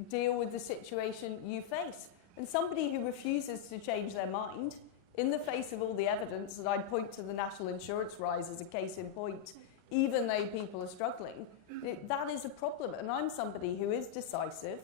deal with the situation you face. And somebody who refuses to change their mind in the face of all the evidence, that I'd point to the national insurance rise as a case in point, even though people are struggling, that is a problem. And I'm somebody who is decisive.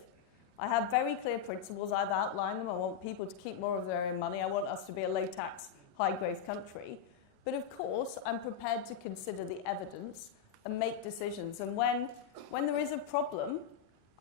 I have very clear principles. I've outlined them. I want people to keep more of their own money. I want us to be a low-tax, high-growth country. But of course, I'm prepared to consider the evidence and make decisions. And when there is a problem,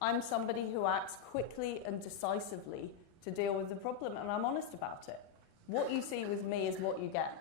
I'm somebody who acts quickly and decisively to deal with the problem, and I'm honest about it. What you see with me is what you get.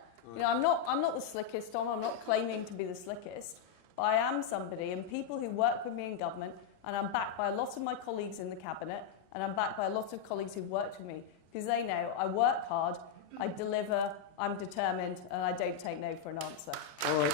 I'm not the slickest, Tom. I'm not claiming to be the slickest, but I am somebody, and people who work with me in government, and I'm backed by a lot of my colleagues in the cabinet, and I'm backed by a lot of colleagues who've worked with me, because they know I work hard, I deliver, I'm determined, and I don't take no for an answer. All right.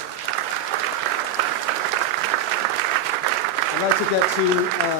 I'd like to get to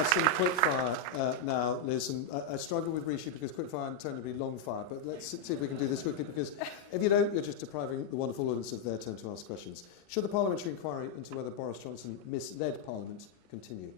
some quickfire now, Liz. And I struggle with Rishi because quickfire tend to be long fire. But let's see if we can do this quickly, because if you don't, you're just depriving the wonderful audience of their turn to ask questions. Should the parliamentary inquiry into whether Boris Johnson misled Parliament continue?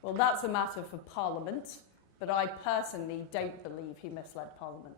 Well, that's a matter for Parliament, but I personally don't believe he misled Parliament.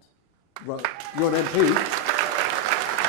Well, you're an MP.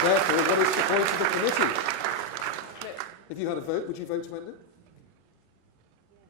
Therefore, what is the point of the committee? If you had a vote, would you vote to end it?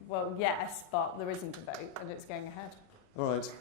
Well, yes, but there isn't a vote, and it's going ahead. All right.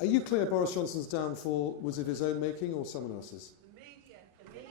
Are you clear Boris Johnson's downfall was of his own making or someone else's?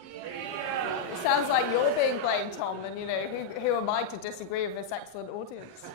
It sounds like you're being blamed, Tom, and who am I to disagree with this excellent audience?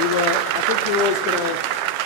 I think we were always going to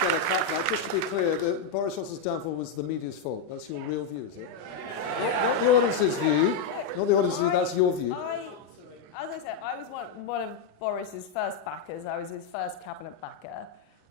get a cat now. Just to be clear, Boris Johnson's downfall was the media's fault. That's your real view, is it? Not the audience's view. Not the audience's view, that's your view. As I said, I was one of Boris's first backers. I was his first cabinet backer.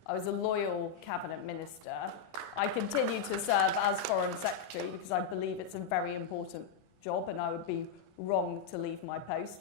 I was a loyal cabinet minister. I continue to serve as Foreign Secretary because I believe it's a very important job, and I would be wrong to leave my post.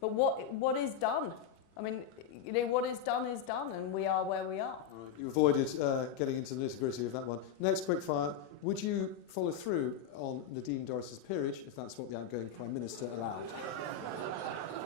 But what is done? I mean, what is done, and we are where we are. Right. You avoided getting into the nitty-gritty of that one. Next quickfire. Would you follow through on Nadine Dorris's peerage if that's what the outgoing Prime Minister allowed?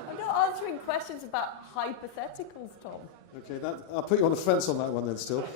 I'm not answering questions about hypotheticals, Tom. Okay, I'll put you on the fence on that one then still.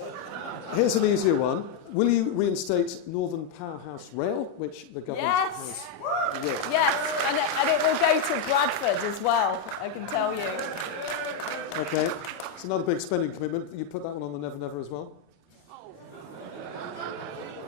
Here's an easier one. Will you reinstate Northern Powerhouse Rail, which the government has? Yes, and it will go to Bradford as well, I can tell you. Okay, it's another big spending commitment. You put that one on the Never Never as well?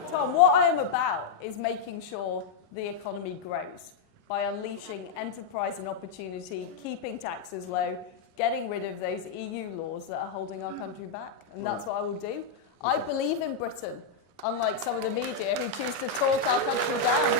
Tom, what I am about is making sure the economy grows by unleashing enterprise and opportunity, keeping taxes low, getting rid of those EU laws that are holding our country back. And that's what I will do. Okay. I believe in Britain, unlike some of the media who choose to talk our country down.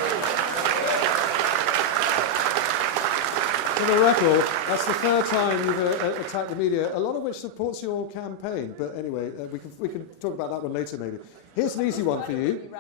For the record, that's the third time you've attacked the media, a lot of which supports your campaign. But anyway, we can talk about that one later maybe. Here's an easy one for you.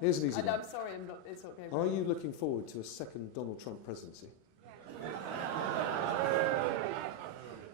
Here's an easy one. I'm sorry, it's not going Are you looking forward to a second Donald Trump presidency?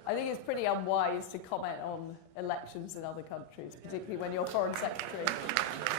I think it's pretty unwise to comment on elections in other countries, particularly when you're Foreign Secretary.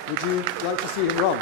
Would you like to see him run?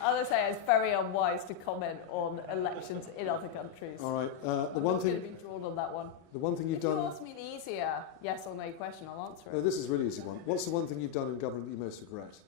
As I say, it's very unwise to comment on elections in other countries. All right. I'm not going to be drawn on that one. The one thing you've done. If you ask me the easier yes or no question, I'll answer it. No, this is a really easy one. What's the one thing you've done in government that you most regret?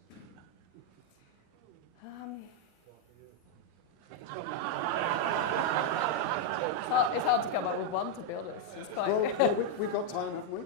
It's hard to come up with one, to be honest. It's quite well, we've got time, haven't we?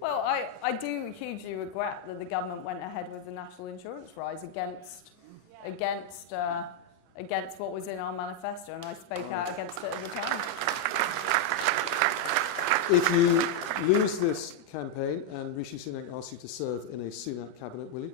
Well, I do hugely regret that the government went ahead with the national insurance rise against what was in our manifesto, and I spoke out against it at the time. If you lose this campaign and Rishi Sunak asks you to serve in a Sunak cabinet, will you?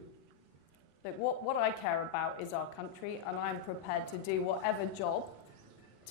Look, what I care about is our country, and I'm prepared to do whatever job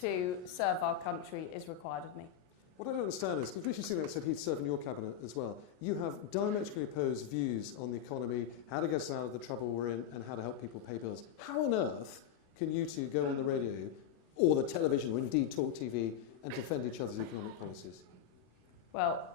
to serve our country is required of me. What I don't understand is, because Rishi Sunak said he'd serve in your cabinet as well, you have diametrically opposed views on the economy, how to get us out of the trouble we're in, and how to help people pay bills. How on earth can you two go on the radio, or the television, or indeed talk TV, and defend each other's economic policies? Well,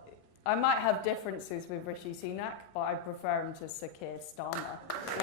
I might have differences with Rishi Sunak, but I prefer him to Sir Keir Starmer. It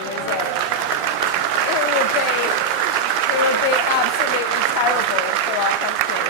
would be absolutely terrible for our country.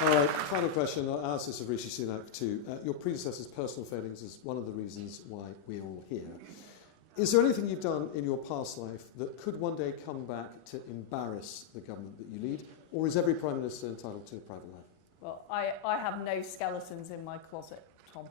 All right, final question. I'll ask this of Rishi Sunak too. Your predecessor's personal failings is one of the reasons why we're all here. Is there anything you've done in your past life that could one day come back to embarrass the government that you lead, or is every Prime Minister entitled to a private life? Well, I have no skeletons in my closet, Tom.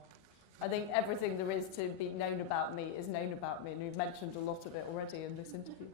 I think everything there is to be known about me is known about me, and we've mentioned a lot of it already in this interview.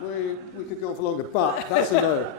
We could go on for longer, but that's a no.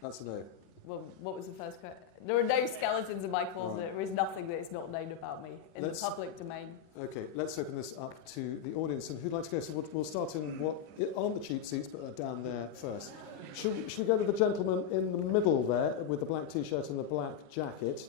That's a no. Well, what was the first question? There are no skeletons in my closet. Right. There is nothing that is not known about me in the public domain. Okay, let's open this up to the audience. And who'd like to go? So we'll start in what aren't the cheap seats, but are down there first. Should we go to the gentleman in the middle there with the black T-shirt and the black jacket,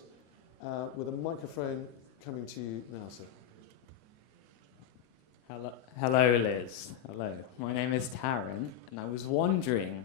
with a microphone coming to you now, sir? Hello, Liz. Hello. My name is Taryn, and I was wondering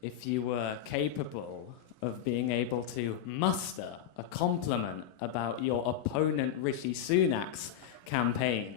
if you were capable of being able to muster a compliment about your opponent Rishi Sunak's campaign.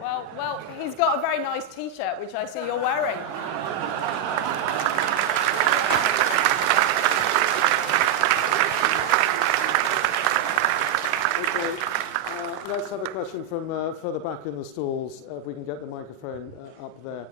Well, he's got a very nice T-shirt, which I see you're wearing. Okay, let's have a question from further back in the stalls. If we can get the microphone up there.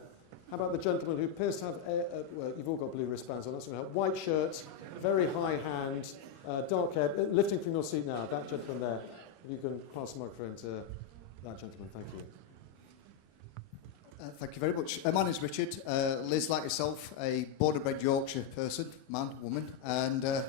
How about the gentleman who appears to have, well, you've all got blue wristbands on, that's going to help. White shirt, very high hand, dark hair, lifting from your seat now, that gentleman there. If you can pass the microphone to that gentleman, thank you. Thank you very much. My name's Richard. Liz, like yourself, a border-bred Yorkshire person, man, woman, and... I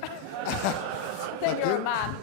think you're a man.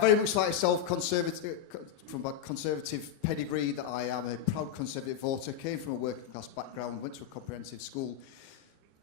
Very much like yourself, conservative, from a conservative pedigree, that I am a proud Conservative voter, came from a working class background, went to a comprehensive school,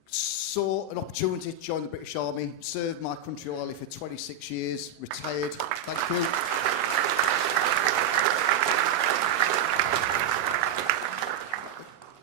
saw an opportunity to join the British Army, served my country loyally for 26 years, retired. Thank you.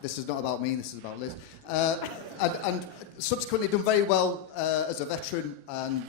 This is not about me, this is about Liz. And subsequently done very well as a veteran. And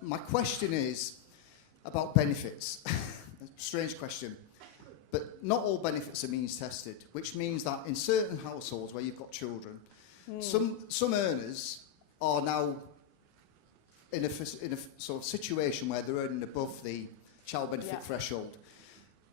my question is about benefits. Strange question. But not all benefits are means tested, which means that in certain households where you've got children, some earners are now in a sort of situation where they're earning above the child benefit threshold.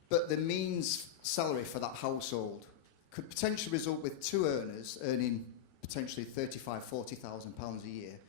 But the means salary for that household could potentially result with two earners earning potentially £35,000–40,000 a year,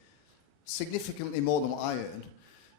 significantly more than what I earn,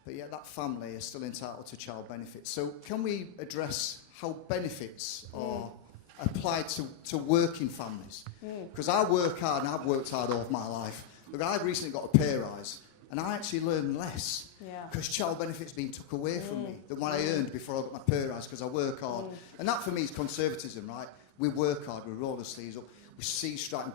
but yet that family is still entitled to child benefits. So can we address how benefits are applied to working families? Because I work hard, and I've worked hard all of my life. Look, I've recently got a pay rise, and I actually learn less because child benefits being took away from me than what I earned before I got my pay rise, because I work hard. And that for me is conservatism, right? We work hard, we roll the sleeves up, we see strike and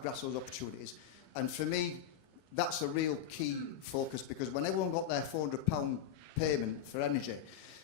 grasp those opportunities. And for me, that's a real key focus, because when everyone got their £400 payment for energy,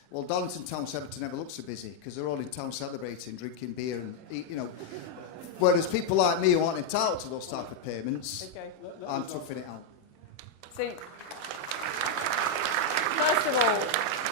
well, Darlington Town Centre never looks so busy because they're all in town celebrating, drinking beer and eat, you know. Whereas people like me who aren't entitled to those type of payments, I'm toughing it out. See,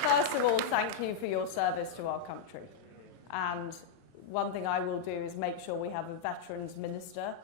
first of all, thank you for your service to our country. And one thing I will do is make sure we have a veterans minister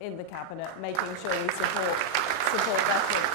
in the cabinet, making sure we support veterans.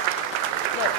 Look,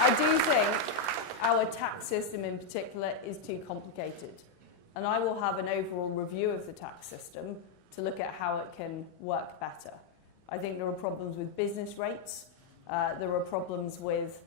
I do think our tax system in particular is too complicated, and I will have an overall review of the tax system to look at how it can work better. I think there are problems with business rates, there are problems with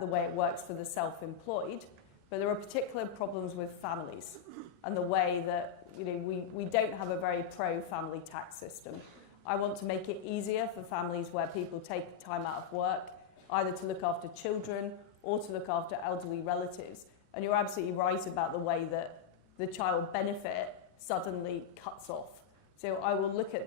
the way it works for the self-employed, but there are particular problems with families and the way that we don't have a very pro-family tax system. I want to make it easier for families where people take time out of work, either to look after children or to look after elderly relatives. And you're absolutely right about the way that the child benefit suddenly cuts off. So I will look at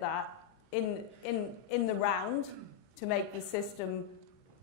that in the round to make the system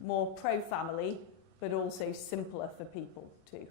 more pro-family, but also simpler for people too.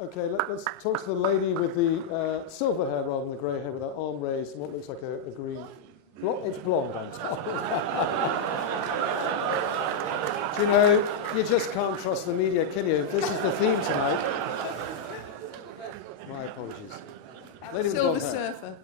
Okay, let's talk to the lady with the silver hair rather than the grey hair, with her arm raised and what looks like a green... It's blonde, I'm told. You know, you just can't trust the media, can you? This is the theme tonight. My apologies. Lady with the Silver blonde hair. Surfer.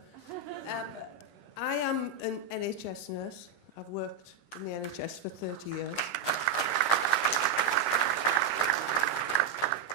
I am an NHS nurse. I've worked in the NHS for 30 years.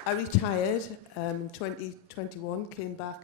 I retired in 2021, came back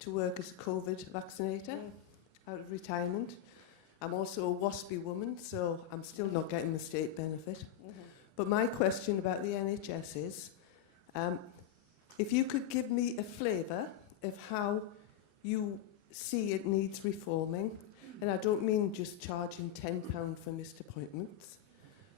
to work as a COVID vaccinator out of retirement. I'm also a WASPy woman, so I'm still not getting the state benefit. But my question about the NHS is, if you could give me a flavour of how you see it needs reforming, and I don't mean just charging £10 for missed appointments.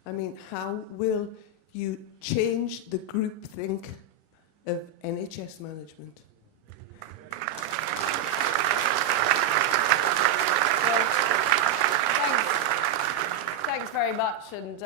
I mean, how will you change the groupthink of NHS management? Thanks very much. And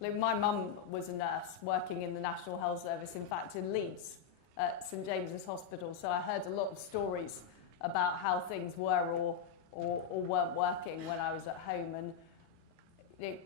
look, my mum was a nurse working in the National Health Service, in fact in Leeds at St James's Hospital. So I heard a lot of stories about how things were or weren't working when I was at home. And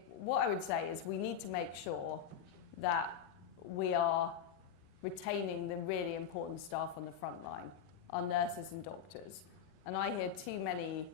what I would say is we need to make sure that we are retaining the really important staff on the front line, our nurses and doctors. And I hear too many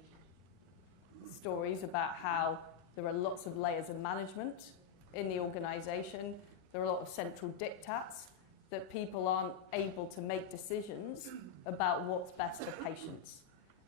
stories about how there are lots of layers of management in the organisation. There are a lot of central diktats that people aren't able to make decisions about what's best for patients.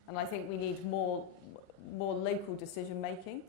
And I think we need more local decision making.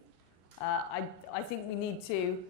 I think we need to,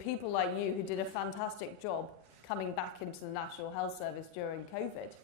people like you who did a fantastic job coming back into the National Health Service during COVID.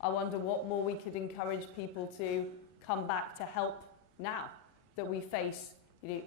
I wonder what more we could encourage people to come back to help now that we face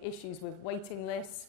issues with waiting lists,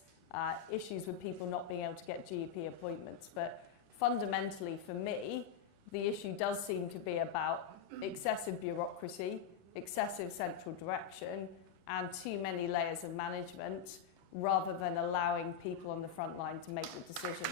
issues with people not being able to get GP appointments. But fundamentally for me, the issue does seem to be about excessive bureaucracy, excessive central direction, and too many layers of management rather than allowing people on the front line to make the decisions.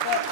But,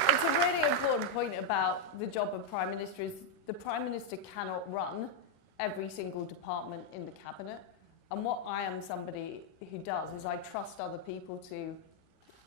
I think it's a really important point about the job of Prime Minister is the Prime Minister cannot run every single department in the Cabinet. And what I am somebody who does is I trust other people to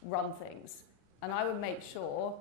run things. And I would make sure,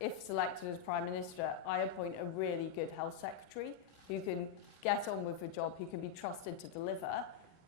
if selected as Prime Minister, I appoint a really good health secretary who can get on with the job, who can be trusted to deliver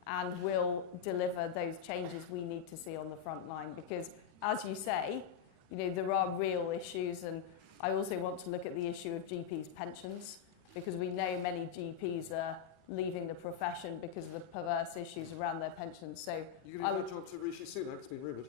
and will deliver those changes we need to see on the front line. Because, as you say, there are real issues, and I also want to look at the issue of GPs' pensions, because we know many GPs are leaving the profession because of the perverse issues around their pensions. So you're going to give that job to Rishi Sunak, it's been rumoured.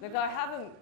Look, I haven't,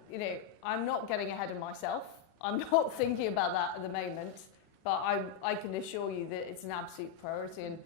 I'm not getting ahead of myself. I'm not thinking about that at the moment, but I can assure you that it's an absolute priority. And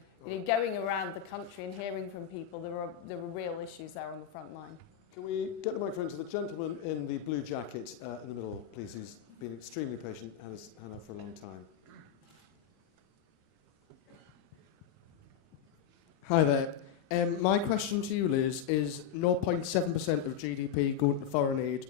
going around the country and hearing from people, there are real issues there on the front line. Can we get the microphone to the gentleman in the blue jacket in the middle, please, who's been extremely patient and has had her for a long time. Hi there. My question to you, Liz, is 0.7% of GDP going to foreign aid.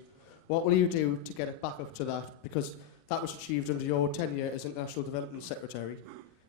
What will you do to get it back up to that? Because that was achieved under your tenure as International Development Secretary.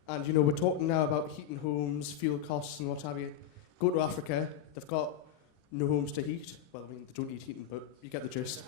And, we're talking now about heating homes, fuel costs and what have you. Go to Africa, they've got no homes to heat. Well, I mean, they don't need heating, but you get the gist.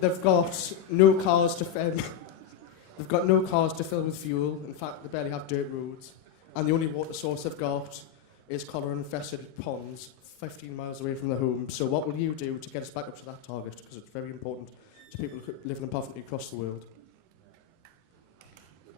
They've got no cars to they've got no cars to fill with fuel. In fact, they barely have dirt roads. And the only water source they've got is cholera-infested ponds 15 miles away from their home. So what will you do to get us back up to that target? Because it's very important to people living in poverty across the world.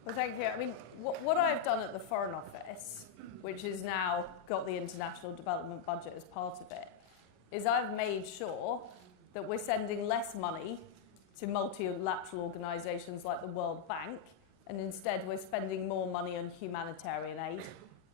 Well, thank you. I mean, what I've done at the Foreign Office, which has now got the international development budget as part of it, is I've made sure that we're sending less money to multilateral organisations like the World Bank, and instead we're spending more money on humanitarian aid,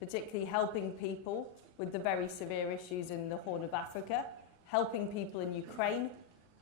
particularly helping people with the very severe issues in the Horn of Africa, helping people in Ukraine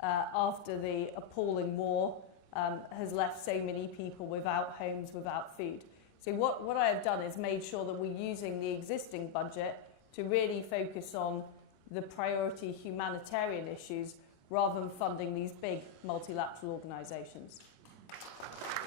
after the appalling war has left so many people without homes, without food. So what I have done is made sure that we're using the existing budget to really focus on the priority humanitarian issues rather than funding these big multilateral organisations.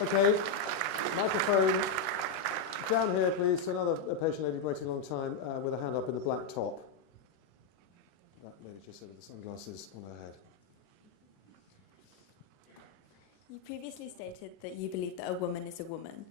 Okay, microphone Down here, please. Another patient lady waiting a long time with a hand up in the black top. That lady just said with the sunglasses on her head. You previously stated that you believe that a woman is a woman.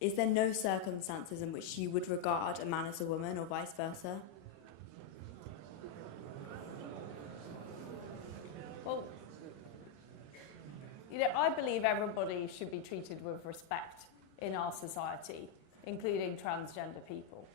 Is there no circumstances in which you would regard a man as a woman or vice versa? Well, I believe everybody should be treated with respect in our society, including transgender people.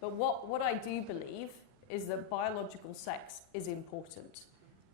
But what I do believe is that biological sex is important.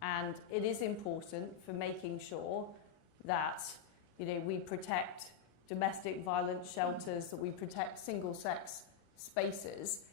And it is important for making sure that we protect domestic violence shelters, that we protect single-sex spaces.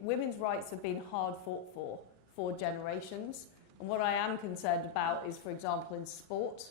Women's rights have been hard fought for generations. And what I am concerned about is, for example, in sport,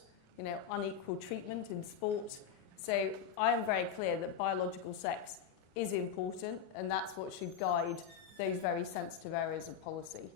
unequal treatment in sport. So I am very clear that biological sex is important, and that's what should guide those very sensitive areas of policy.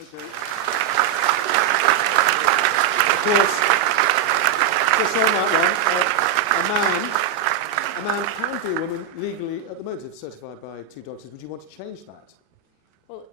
Okay. Of course, just on that one, a man can be a woman legally at the moment if certified by two doctors. Would you want to change that? Well,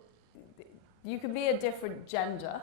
you can be a different gender,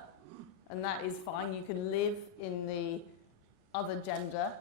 and that is fine. You can live in the other gender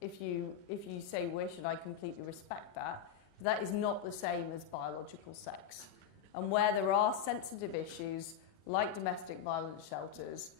if you so wish, and I completely respect that. But that is not the same as biological sex. And where there are sensitive issues like domestic violence shelters,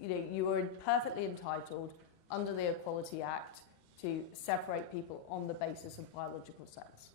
you are perfectly entitled under the Equality Act to separate people on the basis of biological sex.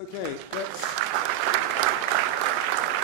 Okay,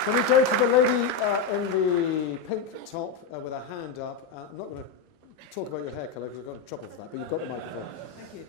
can we go to the lady in the pink top with her hand up? I'm not going to talk about your hair colour because I've got trouble for that, but you've got the microphone. Thank you.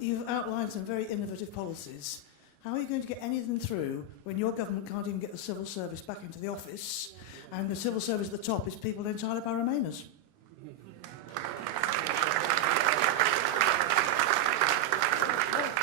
You've outlined some very innovative policies. How are you going to get any of them through when your government can't even get the civil service back into the office, and the civil service at the top is people entirely by Remainers?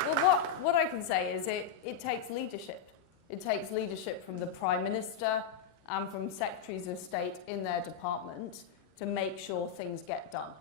Well, what I can say is it takes leadership. It takes leadership from the Prime Minister and from Secretaries of State in their department to make sure things get done.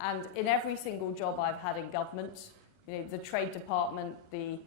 And in every single job I've had in government, the Trade Department, the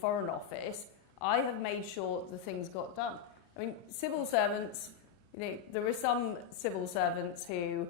Foreign Office, I have made sure the things got done. I mean, civil servants, there are some civil servants who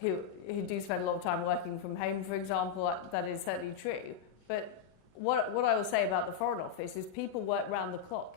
do spend a lot of time working from home, for example. That is certainly true. But what I will say about the Foreign Office is people work round the clock.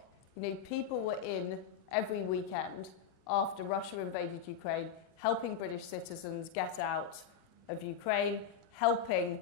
People were in every weekend after Russia invaded Ukraine, helping British citizens get out of Ukraine, helping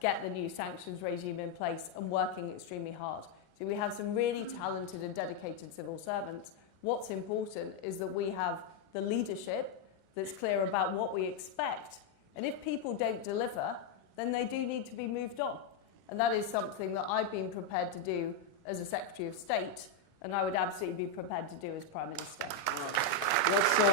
get the new sanctions regime in place, and working extremely hard. So we have some really talented and dedicated civil servants. What's important is that we have the leadership that's clear about what we expect. And if people don't deliver, then they do need to be moved on. And that is something that I've been prepared to do as a Secretary of State, and I would absolutely be prepared to do as Prime Minister.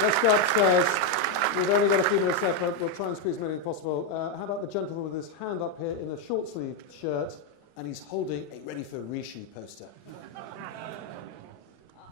Let's go upstairs. We've only got a few minutes left, but we'll try and squeeze as many as possible. How about the gentleman with his hand up here in a short-sleeved shirt, and he's holding a Ready for Rishi poster?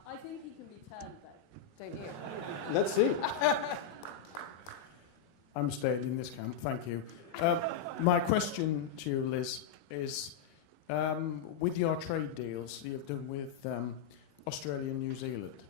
I think he can be turned, though, don't you? Let's see. I'm staying in this camp, thank you. My question to you, Liz, is with your trade deals you've done with Australia and New Zealand,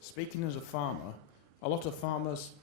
speaking as a farmer, a lot of farmers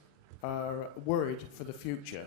are worried for the future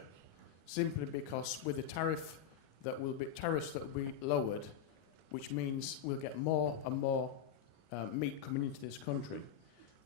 simply because with the tariffs that will be lowered, which means we'll get more and more meat coming into this country.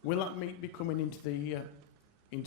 Will that meat be coming into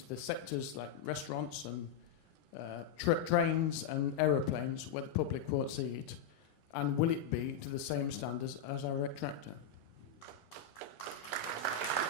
the sectors like restaurants and trains and aeroplanes where the public won't see it? And will it be to the same standards as our tractor?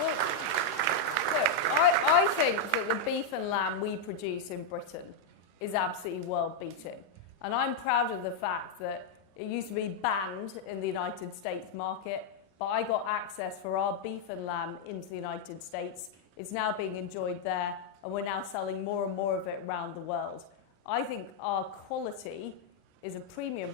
Well, look, I think that the beef and lamb we produce in Britain is absolutely world-beating. And I'm proud of the fact that it used to be banned in the United States market, but I got access for our beef and lamb into the United States. It's now being enjoyed there, and we're now selling more and more of it around the world. I think our quality is a premium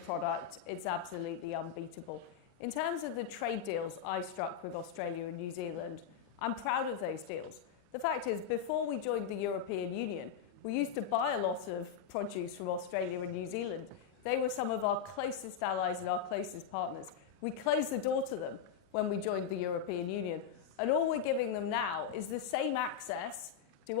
product. It's absolutely unbeatable. In terms of the trade deals I struck with Australia and New Zealand, I'm proud of those deals. The fact is, before we joined the European Union, we used to buy a lot of produce from Australia and New Zealand They were some of our closest allies and our closest partners. We closed the door to them when we joined the European Union. And all we're giving them now is the same access to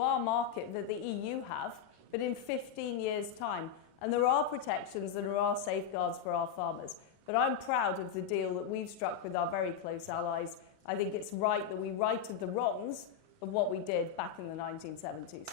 our market that the EU have, but in 15 years' time. And there are protections and there are safeguards for our farmers. But I'm proud of the deal that we've struck with our very close allies. I think it's right that we righted the wrongs of what we did back in the 1970s.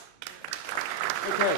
Okay.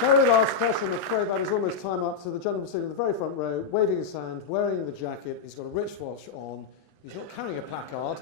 Very last question. I'm afraid that is almost time up. So the gentleman sitting in the very front row, waving his hand, wearing the jacket. He's got a wristwatch on. He's not carrying a placard.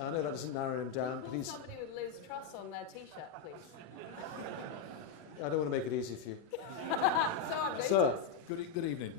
I know that doesn't narrow him down, but he's... Somebody with Liz Truss on their T-shirt, please. I don't want to make it easy for you. So I've noticed. Sir. Good evening.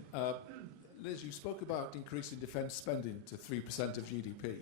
Liz, you spoke about increasing defence spending to 3% of GDP.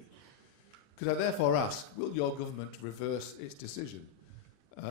Could I therefore ask, will your government reverse its decision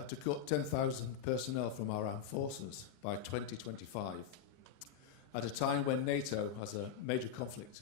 to cut 10,000 personnel from our armed forces by 2025, at a time when NATO has a major conflict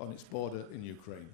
on its border in Ukraine?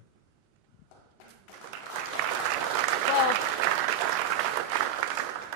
Well,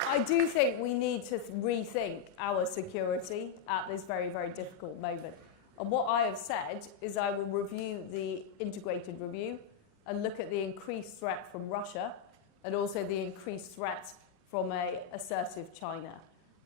I do think we need to rethink our security at this very, very difficult moment. And what I have said is I will review the integrated review and look at the increased threat from Russia and also the increased threat from an assertive China.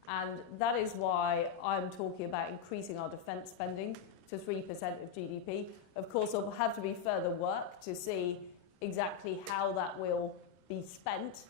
And that is why I'm talking about increasing our defence spending to 3% of GDP. Of course, there will have to be further work to see exactly how that will be spent.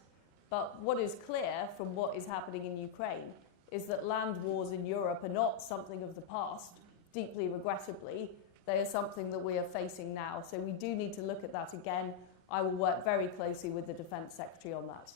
But what is clear from what is happening in Ukraine is that land wars in Europe are not something of the past, deeply regrettably. They are something that we are facing now. So we do need to look at that again. I will work very closely with the Defence Secretary on that.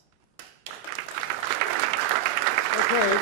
Okay.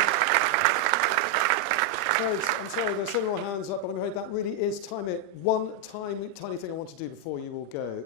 Folks, I'm sorry, there's some more hands up, but I'm afraid that really is time it. One tiny thing I want to do before you all go.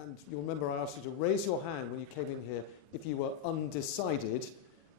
And you'll remember I asked you to raise your hand when you came in here if you were undecided.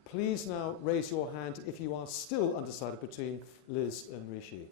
Please now raise your hand if you are still undecided between Liz and Rishi.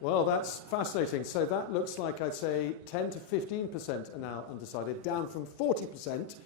Well, that's fascinating. So that looks like, I'd say, 10 to 15% are now undecided, down from 40%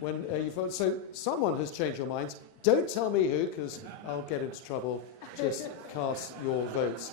when you vote. So someone has changed your minds. Don't tell me who, because I'll get into trouble. Just cast your votes.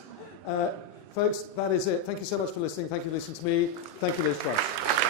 Folks, that is it. Thank you so much for listening. Thank you for listening to me. Thank you, Liz Truss.